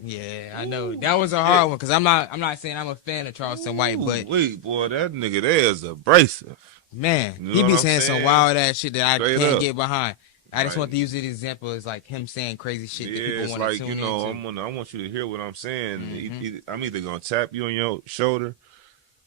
Yeah, I know that was a hard one, because I'm not saying I'm a fan of Charleston White, but wait, boy, that nigga there is abrasive. Man, he be saying some wild ass shit that I can't get behind. I just want to use it as an example as like him saying crazy shit that people want to tune into. I want you to hear what I'm saying. I'm either gonna tap you on your shoulder,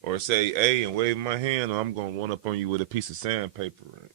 or say "hey" and wave my hand, or I'm gonna run up on you with a piece of sandpaper.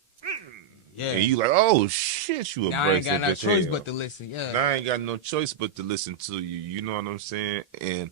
Yeah, and you like, oh shit, you abrasive. Now I ain't got no choice but to listen. Yeah, now I ain't got no choice but to listen to you. You know what I'm saying? And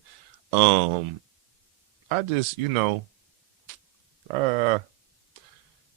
I just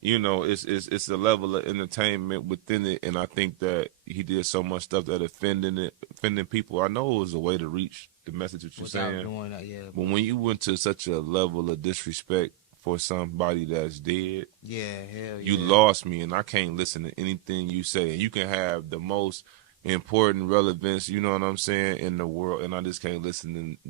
it's a level of entertainment within it, and I think that he did so much stuff that offending people. I know it was a way to reach the message that you're saying. Doing that, yeah. But when you went to such a level of disrespect for somebody that's dead, hell yeah, you lost me, and I can't listen to anything you say. And you can have the most important relevance, you know what I'm saying, in the world, and I just can't listen to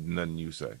nothing you say.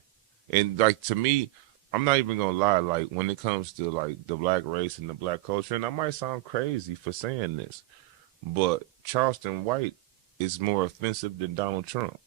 And like to me, I'm not even gonna lie, like when it comes to like the black race and the black culture, and I might sound crazy for saying this, but Charleston White is more offensive than Donald Trump.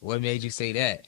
What made you say that?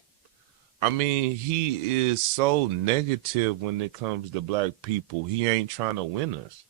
I mean, he is so negative when it comes to black people. He ain't trying to win us.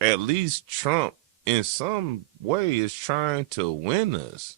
At least Trump, in some way, is trying to win us.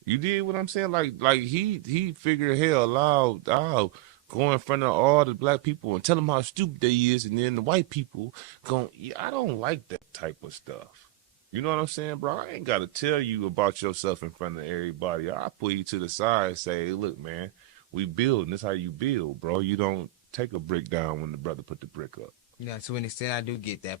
You did what I'm saying? Like he figured, hell, I'll go in front of all the black people and tell them how stupid they is, and then the white people going, yeah, I don't like that type of stuff. You know what I'm saying, bro? I ain't got to tell you about yourself in front of everybody. I pull you to the side and say, hey, look, man, we building. This how you build, bro. You don't take a brick down when the brother put the brick up. Yeah, to an extent, I do get that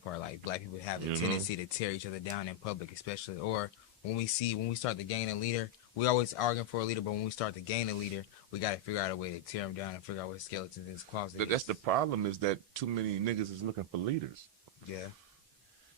part. Like, black people have a tendency to tear each other down in public, especially, or when we start to gain a leader, we always arguing for a leader, but when we start to gain a leader, we got to figure out a way to tear them down and figure out what skeletons in his closet. That's the problem, is that too many niggas is looking for leaders. Yeah.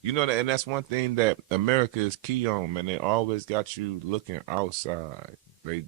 You know, and that's one thing that America is key on, man. They always got you looking outside. They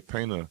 paint a,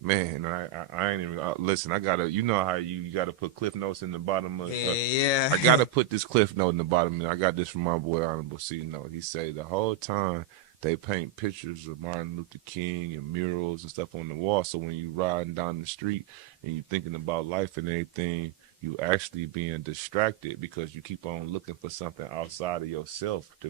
man, I ain't even, listen, I gotta, you know how you gotta put cliff notes in the bottom of, yeah. I gotta put this cliff note in the bottom, and I got this from my boy Honorable C Note. He say the whole time they paint pictures of Martin Luther King and murals and stuff on the wall, so when you riding down the street and you thinking about life and everything, you actually being distracted because you keep on looking for something outside of yourself to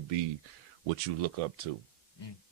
be what you look up to.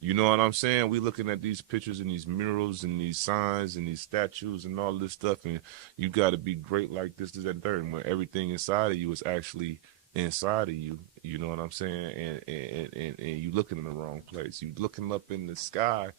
You know what I'm saying? We looking at these pictures and these murals and these signs and these statues and all this stuff, and you got to be great like this, and third, and when everything inside of you is actually inside of you. You know what I'm saying? And you looking in the wrong place. You looking up in the sky,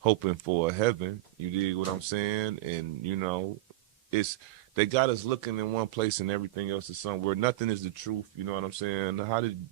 hoping for a heaven. You dig what I'm saying? And you know, they got us looking in one place and everything else is somewhere. Nothing is the truth. You know what I'm saying?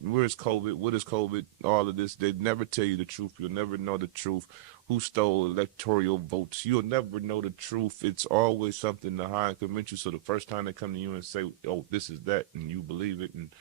Where's COVID? What is COVID? All of this. They never tell you the truth. You'll never know the truth. Who stole electoral votes? You'll never know the truth. It's always something to hide and convince you. So the first time they come to you and say, oh, this is that, and you believe it, and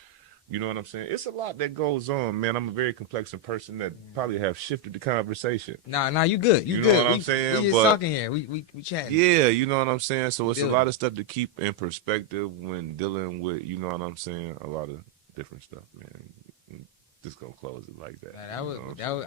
you know what I'm saying? It's a lot that goes on, man. I'm a very complex person that probably have shifted the conversation. Nah, you good. You know good. what I'm saying? We just talking here. We chatting. Yeah, you know what I'm saying? So it's a lot of stuff to keep in perspective when dealing with, you know what I'm saying, a lot of different stuff, man. Just gonna close it like that.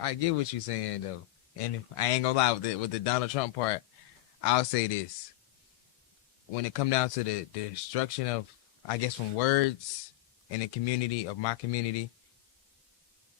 I get what you're saying, though. And I ain't gonna lie with the Donald Trump part, I'll say this. When it come down to the destruction of, I guess, from words in the community, of my community,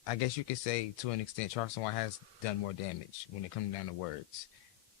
I guess you could say to an extent Charleston White has done more damage when it comes down to words.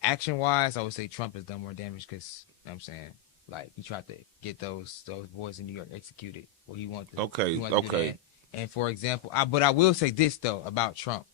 Action-wise, I would say Trump has done more damage because, you know what I'm saying, like, he tried to get those boys in New York executed. Well, he wanted to do that. And for example, but I will say this, though, about Trump.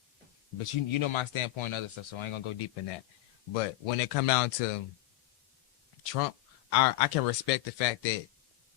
But you know my standpoint and other stuff, so I ain't going to go deep in that. But when it come down to Trump, I can respect the fact that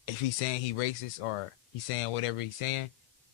if he's saying he racist or he's saying whatever he's saying,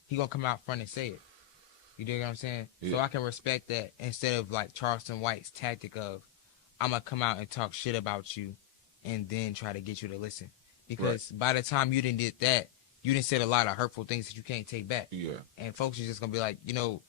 he gonna come out front and say it. You dig what I'm saying? Yeah. So I can respect that instead of like Charleston White's tactic of, I'm gonna come out and talk shit about you and then try to get you to listen. Because by the time you done did that, you done said a lot of hurtful things that you can't take back. Yeah. And folks are just gonna be like, you know,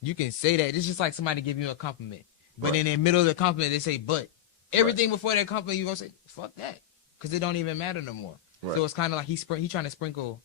you can say that. It's just like somebody giving you a compliment. But in the middle of the compliment, they say, but. Everything before that compliment, you gonna say, fuck that. Because it don't even matter no more. Right. So it's kind of like he trying to sprinkle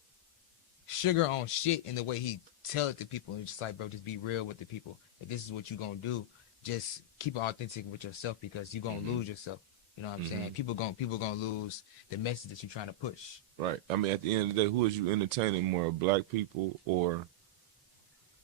sugar on shit in the way he tell it to people. And it's just like, bro, just be real with the people. If this is what you gonna do, just keep it authentic with yourself because you gonna lose yourself. You know what I'm saying? People gonna lose the message that you're trying to push. Right. I mean, at the end of the day, who is you entertaining more, black people or,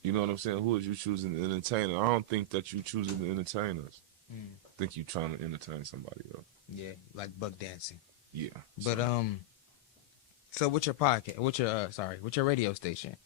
you know what I'm saying? Who is you choosing to entertain? I don't think that you choosing to entertain us. I think you trying to entertain somebody else. Yeah, like buck dancing. Yeah. But so with your podcast, with your radio station,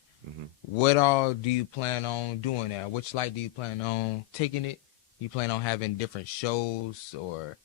what all do you plan on doing there? Which light do you plan on taking it? You plan on having different shows or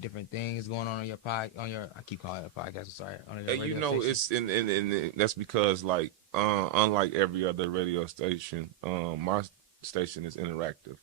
different things going on your I keep calling it a podcast. I'm sorry. On your you know, station? It's in that's because like unlike every other radio station, my station is interactive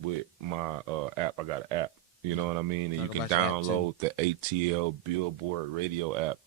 with my app. I got an app. You know what I mean? And you can download the ATL Billboard radio app.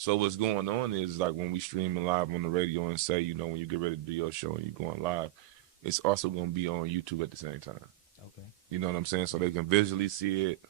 So what's going on is like when we streaming live on the radio and say, when you get ready to do your show and you're going live, it's also going to be on YouTube at the same time. Okay. You know what I'm saying? So they can visually see it.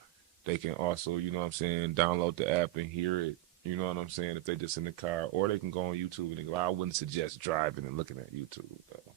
They can also, download the app and hear it. You know what I'm saying? If they just in the car, or they can go on YouTube and they go. I wouldn't suggest driving and looking at YouTube, though,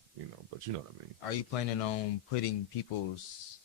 but you know what I mean. Are you planning on putting people's,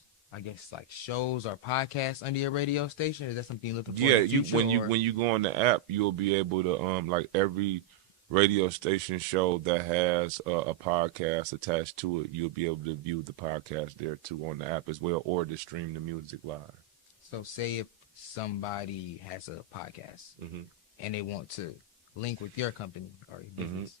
I guess, like shows or podcasts under your radio station? Is that something you're looking for? Yeah, in the future, when you go on the app, you'll be able to like every radio station show that has a podcast attached to it, you'll be able to view the podcast there too on the app as well, or to stream the music live. So say if somebody has a podcast Mm-hmm. and they want to link with your company or your business,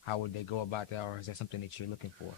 how would they go about that, or is that something that you're looking for?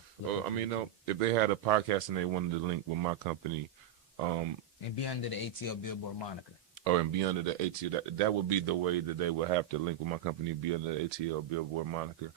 If they had a podcast and they wanted to link with my company, and be under the ATL Billboard moniker. And be under the ATL, that would be the way that they would have to link with my company, be under the ATL Billboard moniker.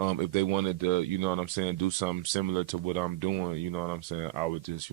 If they wanted to, do something similar to what I'm doing, I would just,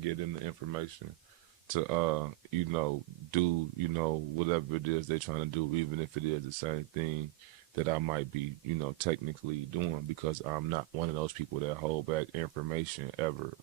get them the information to, do, whatever it is they're trying to do, even if it is the same thing that I might be, technically doing, because I'm not one of those people that hold back information ever.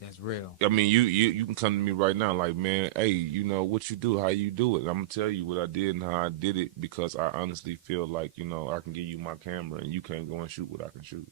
That's real. I mean, you can come to me right now like, man, hey, what you do, how you do it. I'm going to tell you what I did and how I did it, because I honestly feel like, I can give you my camera and you can't go and shoot what I can shoot.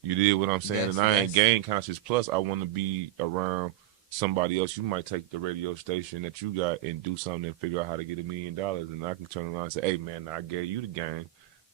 You did what I'm saying? Yes, and I ain't game conscious. Plus, I want to be around somebody else. You might take the radio station that you got and do something and figure out how to get $1 million. And I can turn around and say, hey, man, I gave you the game.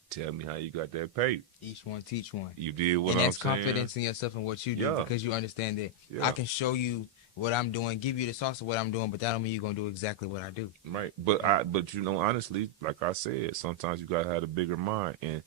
Tell me how you got that paid. Each one teach one. You did what I'm saying. And that's confidence in yourself and what you do, because you understand that I can show you what I'm doing, give you the sauce of what I'm doing, but that don't mean you're going to do exactly what I do. Right. But honestly, like I said, sometimes you got to have a bigger mind, and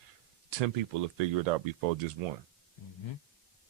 10 people will figure it out before just one. Mm-hmm.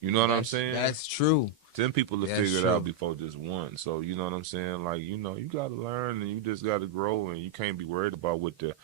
You know what I'm saying? That's true. 10 people will figure it out before just one. So, you know what I'm saying? Like, you got to learn, and you just got to grow, and you can't be worried about what the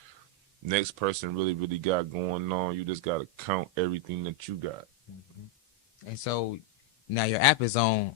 next person really, really got going on. You just got to count everything that you got. Mm-hmm. And so now your app is on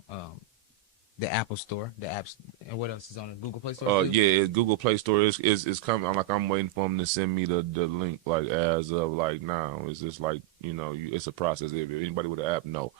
the Apple Store, the apps, and what else is on the Google Play Store? Yeah, Google Play Store is coming. I'm waiting for them to send me the link, like, as of like now. It's just like, it's a process. If anybody with an app, no.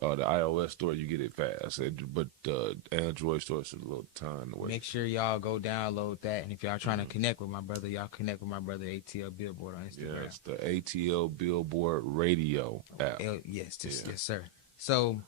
The iOS store, you get it fast, but the Android store is a little time away. Make sure y'all go download that, and if y'all trying to connect with my brother, y'all connect with my brother ATL Billboard on Instagram. Yeah, it's the ATL Billboard Radio app. Yes, sir. So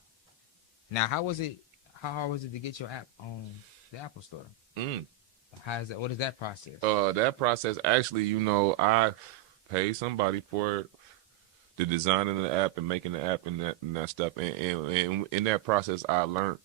now, how hard was it to get your app on the Apple Store? How is that? What is that process? That process, actually, I paid somebody for it. The designing the app and making the app and that stuff. And in that process, I learned,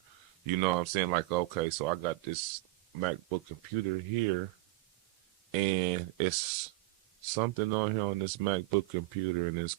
what I'm saying? Like, okay, so I got this MacBook computer here, and it's something on here on this MacBook computer, and it's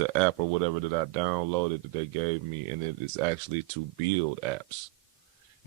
an app or whatever that I downloaded that they gave me, and it is actually to build apps.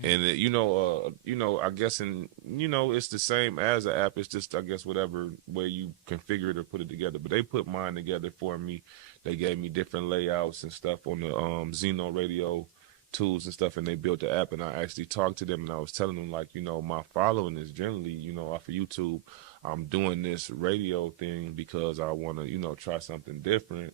And I guess it's the same as an app. It's just, I guess, whatever way you configure it or put it together. But they put mine together for me. They gave me different layouts and stuff on the Zeno radio tools and stuff, and they built the app. And I actually talked to them, and I was telling them, like, my following is generally, off of YouTube. I'm doing this radio thing because I want to, try something different,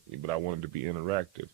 but I want it to be interactive.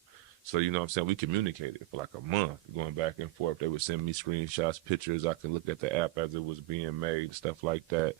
So, what I'm saying, we communicated for like a month, going back and forth. They would send me screenshots, pictures. I could look at the app as it was being made, stuff like that.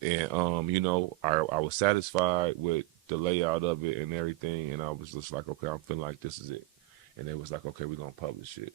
And, I was satisfied with the layout of it and everything. And I was just like, okay, I'm feeling like this is it. And they was like, okay, we're going to publish it.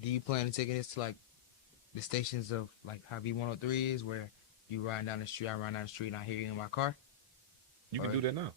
Do you plan on taking this to, like, the stations of, like, how V103 is, where you ride down the street, I ride down the street, and I hear you in my car? You can do that now.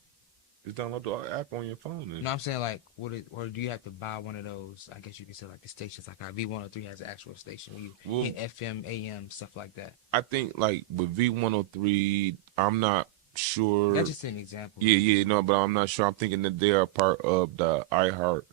Just download the app on your phone. No, I'm saying, like, or do you have to buy one of those? I guess you can say, like, the stations, like how V103 has an actual station where you hit FM, AM, stuff like that. I think, like, with V103, I'm not sure. That's just an example. Yeah, no, but I'm not sure. I'm thinking that they are part of the iHeart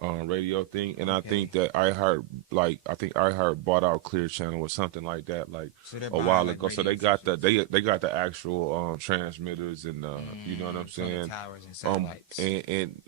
radio thing, and I think that iHeart bought out Clear Channel or something like that, like, so a while ago. So they got the actual transmitters and you know what I'm saying, the towers and satellites. And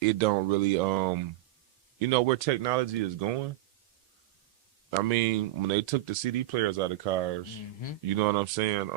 it don't really where technology is going. I mean, when they took the CD players out of cars, you know what I'm saying?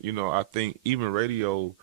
You know, I think even radio,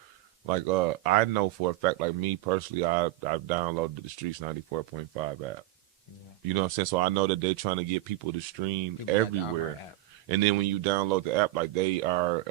like I know for a fact, like me personally, I've downloaded the Streets 94.5 app. Yeah. You know what I'm saying? So I know that they're trying to get people to stream People got the iHeart everywhere. app. And then when you download the app, like they are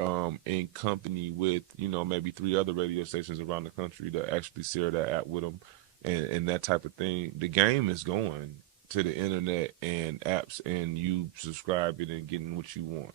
in company with, you know, maybe 3 other radio stations around the country that actually share that app with them and that type of thing. The game is going to the internet and apps and you subscribing and getting what you want.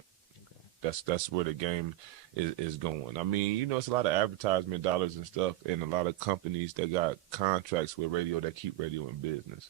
That's where the game is going. I mean, you know, it's a lot of advertisement dollars and stuff and a lot of companies that got contracts with radio that keep radio in business.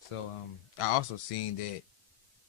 So I also seen that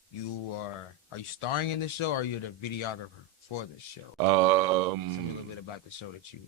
you are you starring in the show or are you the videographer for the show? Tell me a little bit about the show that you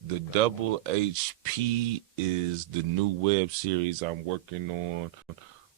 The Double HP is the new web series I'm working on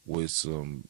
with some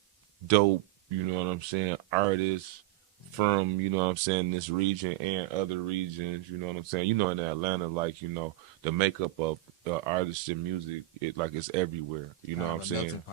dope, you know what I'm saying, artists from, you know what I'm saying, this region and other regions, you know what I'm saying. You know, in Atlanta, like, you know, the makeup of artists and music, it's everywhere. You know what I'm saying?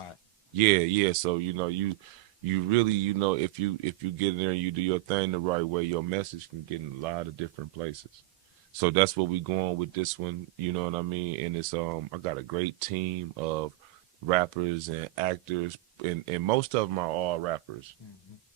Yeah. So, you know, you really, you know, if you get in there and you do your thing the right way, your message can get in a lot of different places. So that's what we going with this one, you know what I mean? And it's I got a great team of rappers and actors, and most of them are all rappers.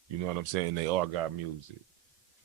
You know what I'm saying? They all got music,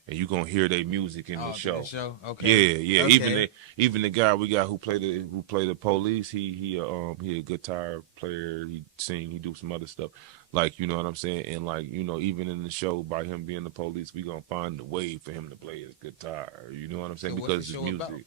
and you gonna hear their music in the show. Okay. Yeah. Okay. Even the guy we got who play the police. He a guitar player. He sing. He do some other stuff. Like, you know what I'm saying? And like, you know, even in the show, by him being the police, we gonna find a way for him to play his guitar. You know what I'm saying? So because what's the it's show music. about?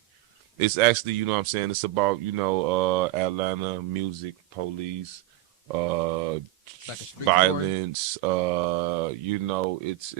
It's actually, you know what I'm saying, it's about, you know, Atlanta music, police, Like a street violence, you know, it's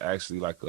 actually like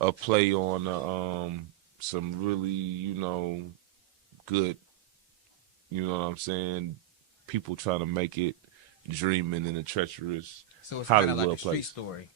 a play on some really, you know, good, you know what I'm saying, people trying to make it, dreaming in a treacherous So it's kind of Hollywood like a street place. story,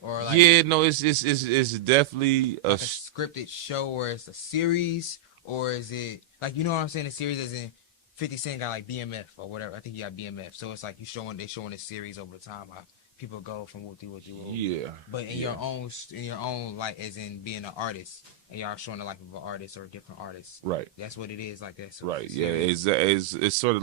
or like Yeah, no, it's definitely like a scripted show, or it's a series, or is it like, you know what I'm saying? A series as in 50 Cent got like BMF or whatever. I think you got BMF. So it's like they showing a series over the time how people go from what you yeah. But in your own like as in being an artist, and y'all showing the life of an artist or different artists. Right. That's what it is, like that. So Right. Yeah. It's sort of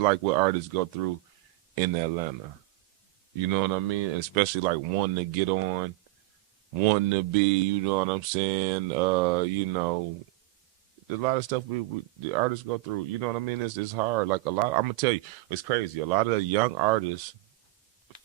like what artists go through in Atlanta. You know what I mean? And especially like wanting to get on, wanting to be, you know what I'm saying? You know, there's a lot of stuff the artists go through. You know what I mean? It's hard. Like I'm gonna tell you, it's crazy. A lot of young artists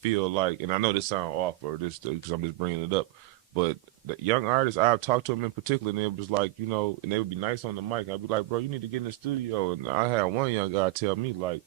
feel like, and I know this sounds awful, this because I'm just bringing it up, but the young artists, I've talked to them in particular, and it was like, you know, and they would be nice on the mic. I'd be like, bro, you need to get in the studio. And I had one young guy tell me like,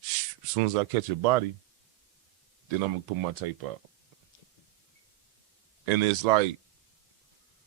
as soon as I catch your body, then I'm gonna put my tape out. And it's like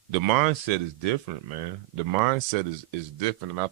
the mindset is different, man. The mindset is different, and I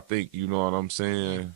think you know what I'm saying.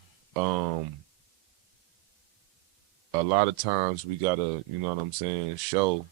A lot of times we gotta, you know what I'm saying, show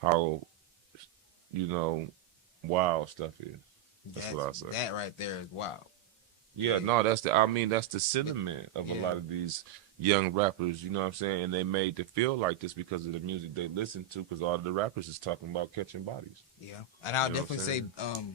how, you know, wild stuff is. That's what I say. That right there is wild. Yeah, no, that's the sentiment of a lot of these young rappers, you know what I'm saying? And they made to feel like this because of the music they listen to, because all of the rappers is talking about catching bodies. Yeah, and I'll definitely say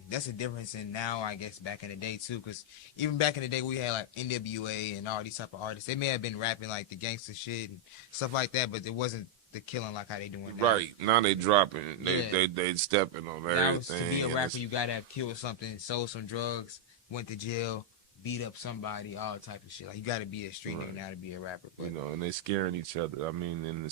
that's a difference in now, I guess, back in the day too, because even back in the day we had like NWA and all these type of artists. They may have been rapping like the gangster shit and stuff like that, but it wasn't the killing like how they doing now. Right, now they dropping, they stepping on everything. To be a rapper, you gotta have killed something, sold some drugs, went to jail, beat up somebody, all type of shit. Like, you got to be a street nigga now to be a rapper. But, you know, and they scaring each other. I mean, and the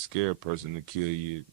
scared person to kill you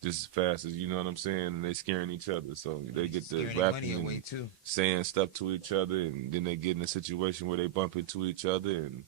just as fast as, you know what I'm saying, and they scaring each other. So they get the rapping and too. Saying stuff to each other, and then they get in a situation where they bump into each other and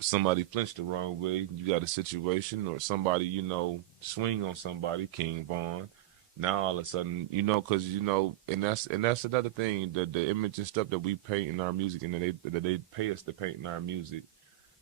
somebody flinched the wrong way. You got a situation, or somebody, you know, swing on somebody, King Von. Now all of a sudden, you know, because, you know, and that's another thing, the image and stuff that we paint in our music, and that they pay us to paint in our music.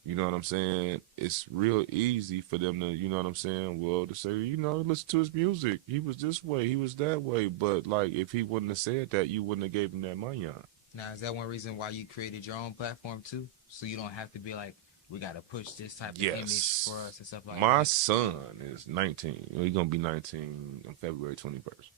You know what I'm saying? It's real easy for them to, you know what I'm saying, well, to say, you know, listen to his music. He was this way, he was that way. But, like, if he wouldn't have said that, you wouldn't have gave him that money on. Now, is that one reason why you created your own platform, too? So you don't have to be, like, we got to push this type of image Yes. for us and stuff like My that. son is 19. He's gonna be 19 on February 21st.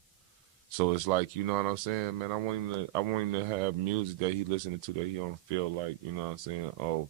So it's like, you know what I'm saying, man. I want him to have music that he listening to that he don't feel like, you know what I'm saying. Oh,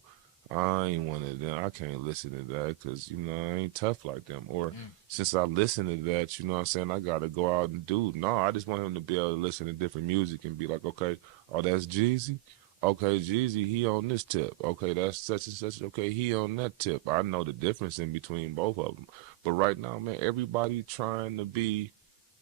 I ain't one of them. I can't listen to that because you know I ain't tough like them. Or since I listen to that, you know what I'm saying, I gotta go out and do. No, I just want him to be able to listen to different music and be like, okay, oh that's Jeezy. Okay, Jeezy, he on this tip. Okay, that's such and such. Okay, he on that tip. I know the difference in between both of them. But right now, man, everybody trying to be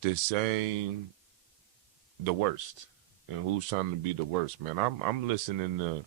the same, the worst. And who's trying to be the worst, man? I'm listening to,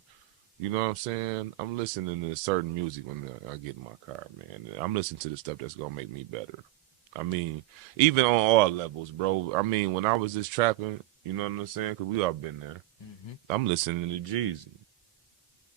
you know what I'm saying? I'm listening to certain music when I get in my car, man. I'm listening to the stuff that's gonna make me better. I mean, even on all levels, bro. I mean, when I was just trapping, you know what I'm saying? Because we all been there. I'm listening to Jeezy.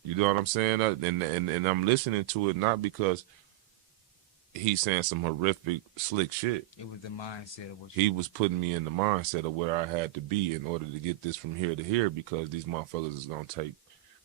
You know what I'm saying? And I'm listening to it not because he's saying some horrific, slick shit. It was the mindset of what He was putting me in the mindset of where I had to be in order to get this from here to here because these motherfuckers is going to take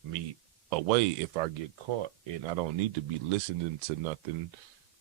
me away if I get caught. And I don't need to be listening to nothing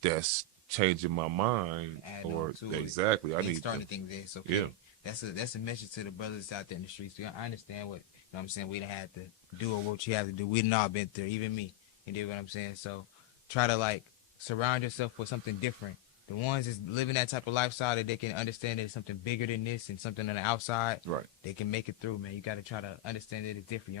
that's changing my mind. Or exactly. I need starting things there. So okay. Yeah. That's a message to the brothers out there in the streets. I understand what, you know what I'm saying, we done had to do what you have to do. We done all been through, even me. You know what I'm saying? So try to like surround yourself with something different. The ones that's living that type of lifestyle that they can understand that it's something bigger than this and something on the outside. Right. They can make it through, man. You got to try to understand that it's different. You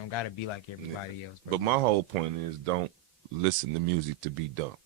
don't got to be like everybody else. Bro. But my whole point is don't listen to music to be dumb.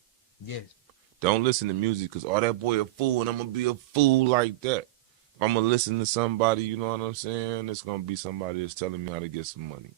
Yes. Don't listen to music because, oh, that boy a fool and I'm going to be a fool like that. If I'm going to listen to somebody, you know what I'm saying, it's going to be somebody that's telling me how to get some money.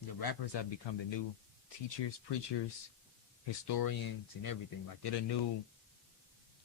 The rappers have become the new teachers, preachers, historians, and everything. Like, they're the new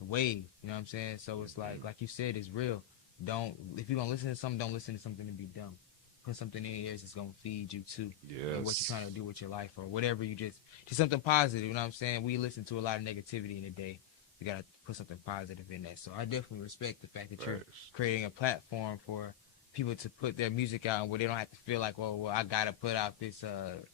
wave, you know what I'm saying? So it's like you said, it's real. If you're going to listen to something, don't listen to something to be dumb. Put something in your ears that's going to feed you too. Yes. And what you're trying to do with your life or whatever just something positive, you know what I'm saying? We listen to a lot of negativity in the day. We got to put something positive in that. So I definitely respect the fact that you're creating a platform for people to put their music out where they don't have to feel like, well I got to put out this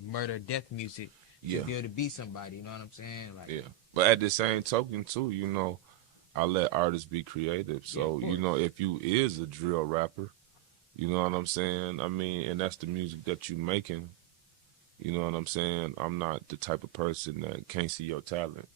murder, death music to be able to be somebody, you know what I'm saying? Like, yeah. But at the same token, too, you know, I let artists be creative. So, you know, if you is a drill rapper, you know what I'm saying? I mean, and that's the music that you making, you know what I'm saying? I'm not the type of person that can't see your talent.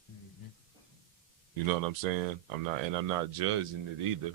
You know what I'm saying? I'm not judging it either.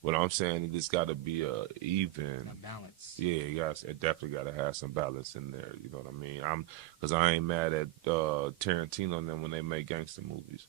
What I'm saying is it's got to be a balance. Yeah, it definitely got to have some balance in there. You know what I mean? Because I ain't mad at Tarantino and them when they make gangster movies.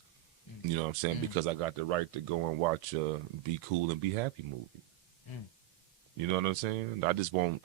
You know what I'm saying? Because I got the right to go and watch a Be Cool and Be Happy movie. You know what I'm saying? I just want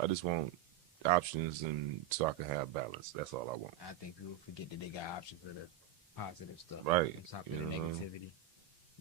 options, and so I can have balance. That's all I want. I think people forget that they got options for the positive stuff, right? On top of the negativity.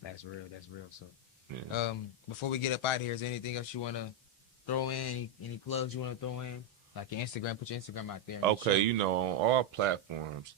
That's real. So, yeah. Before we get up out here, is there anything else you want to throw in? Any plugs you want to throw in? Like your Instagram, put your Instagram out there. Okay, you know, on all platforms,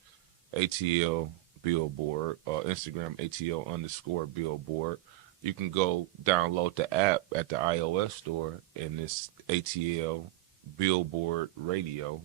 ATL Billboard, Instagram ATL_Billboard. You can go download the app at the iOS store, and it's ATL Billboard Radio.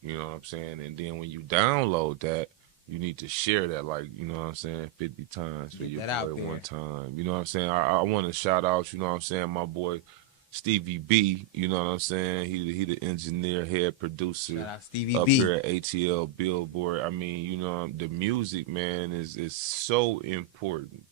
You know what I'm saying? And then when you download that, you need to share that, like, you know what I'm saying, 50 times for your boy one time. You know what I'm saying? I want to shout out, you know what I'm saying, my boy Stevie B. You know what I'm saying? He the engineer, head producer shout out Stevie up B. here at ATL Billboard. I mean, you know, the music, man, is so important.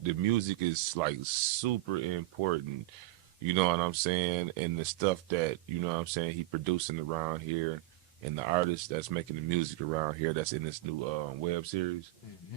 The music is like super important. You know what I'm saying? And the stuff that, you know what I'm saying, he producing around here, and the artist that's making the music around here that's in this new web series,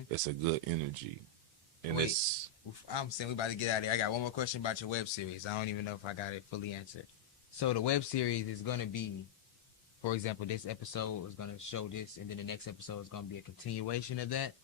it's a good energy. And I'm saying we about to get out of here. I got one more question about your web series. I don't even know if I got it fully answered. So the web series is going to be, for example, this episode is going to show this, and then the next episode is going to be a continuation of that,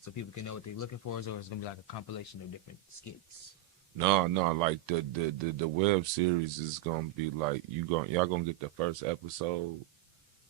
so people can know what they're looking for, or it's going to be like a compilation of different skits? No, like the web series is going to be like, y'all going to get the first episode,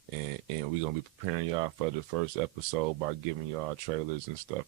and we're going to be preparing y'all for the first episode by giving y'all trailers and stuff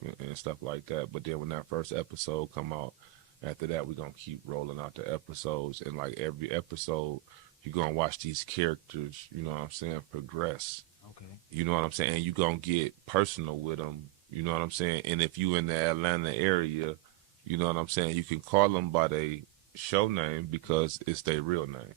like that. But then when that first episode come out, after that, we're going to keep rolling out the episodes. And like every episode, you're going to watch these characters, you know what I'm saying, progress. Okay. You know what I'm saying? And you gonna get personal with them. You know what I'm saying? And if you in the Atlanta area, you know what I'm saying, you can call them by their show name because it's their real name.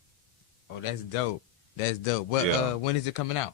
Oh, that's dope. That's dope. What? Yeah. When is it coming out?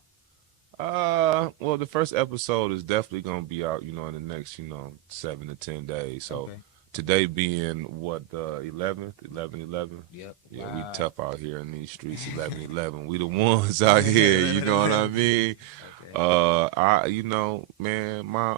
Well, the first episode is definitely gonna be out, you know, in the next, 7 to 10 days. So Okay. today being what, the 11th, 11/11. Yep. Yeah, Wow. we tough out here in these streets. 11/11. We the ones out here. You know what I mean? Okay. Man, my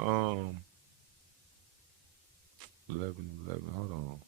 11/11. Hold on.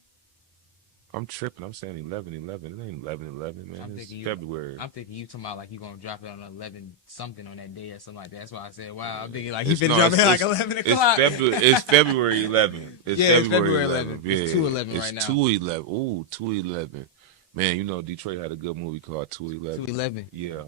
I'm tripping. I'm saying 11/11. It ain't 11/11, man. It's February. I'm thinking you talking about like you gonna drop it on 11 something on that day or something like that. That's why I said, wow. I'm thinking like you been dropping it like 11 o'clock. It's February 11th. It's February 11th. Yeah. It's 2/11 right now. It's 2/11. Ooh, 2/11. Man, Detroit had a good movie called 2/11. 2/11. Yeah.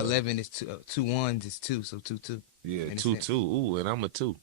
11 is 2 1s is 2, so 2/2. Yeah, 2/2. Ooh, and I'm a 2.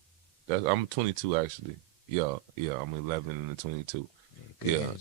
I'm 22 actually. Yeah, I'm 11 and a 22. Yeah.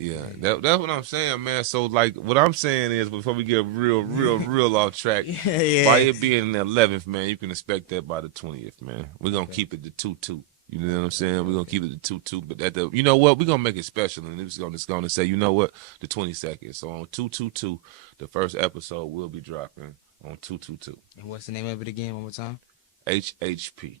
That's what I'm saying, man. So, like, what I'm saying is, before we get real off track, by it being the 11th, man, you can expect that by the 20th, man. We're gonna keep it to 2/2. You know what I'm saying? We're gonna keep it to 2/2. But you know what? We're gonna make it special, and it's gonna say, you know what? The 22nd. So on 2/2/2, the first episode will be dropping on 2/2/2. And what's the name of it again? One more time. HHP.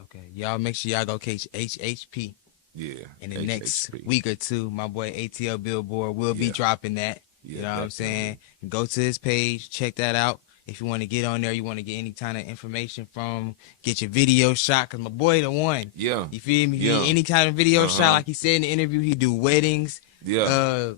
Okay, y'all make sure y'all go catch HHP. Yeah. In the next week or two, my boy ATL Billboard will be dropping that. You know what I'm saying? Go to his page, check that out. If you want to get on there, you want to get any kind of information from, get your video shot, because my boy the one. Yeah. You feel me? Yeah. Any kind of video shot, like he said in the interview, he do weddings. Yeah.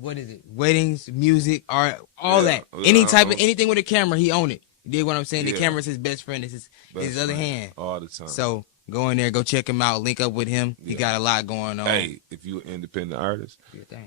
What is it? Weddings, music, art, all that. Any type of anything with a camera, he own it. You dig what I'm saying? The camera's his best friend. It's his other hand. All the time. So go in there, go check him out, link up with him. He got a lot going on. Hey, if you're an independent artist,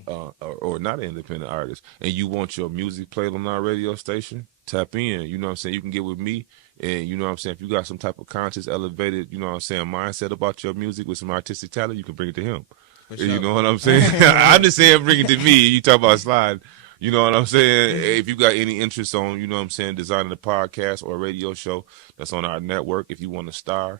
or not an independent artist, and you want your music played on our radio station, tap in. You know what I'm saying? You can get with me, and you know what I'm saying? If you got some type of conscious, elevated, you know what I'm saying, mindset about your music with some artistic talent, you can bring it to him. Sure. You know what I'm saying? I'm just saying bring it to me. You talk about slide. You know what I'm saying? If you got any interest on, you know what I'm saying, designing a podcast or a radio show that's on our network, if you want to star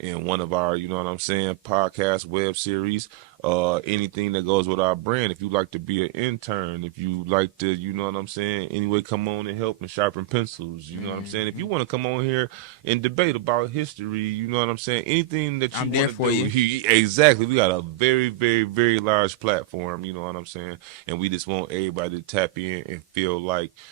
in one of our, you know what I'm saying, podcast, web series, anything that goes with our brand. If you like to be an intern, if you like to, you know what I'm saying, anyway, come on and help and sharpen pencils, you know what I'm saying. If you want to come on here and debate about history, you know what I'm saying, anything that you want to do. Exactly. We got a very, very, very large platform, you know what I'm saying, and we just want everybody to tap in and feel like,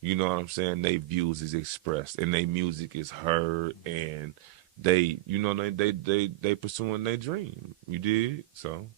you know what I'm saying, their views is expressed and their music is heard, and they, you know, they pursuing their dream. You did. So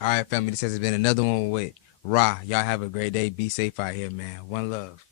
all right, family. This has been another one with Ra. Y'all have a great day. Be safe out here, man. One love.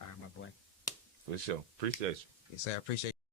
All right, my boy. For sure. Appreciate you. Yes, sir. I appreciate you.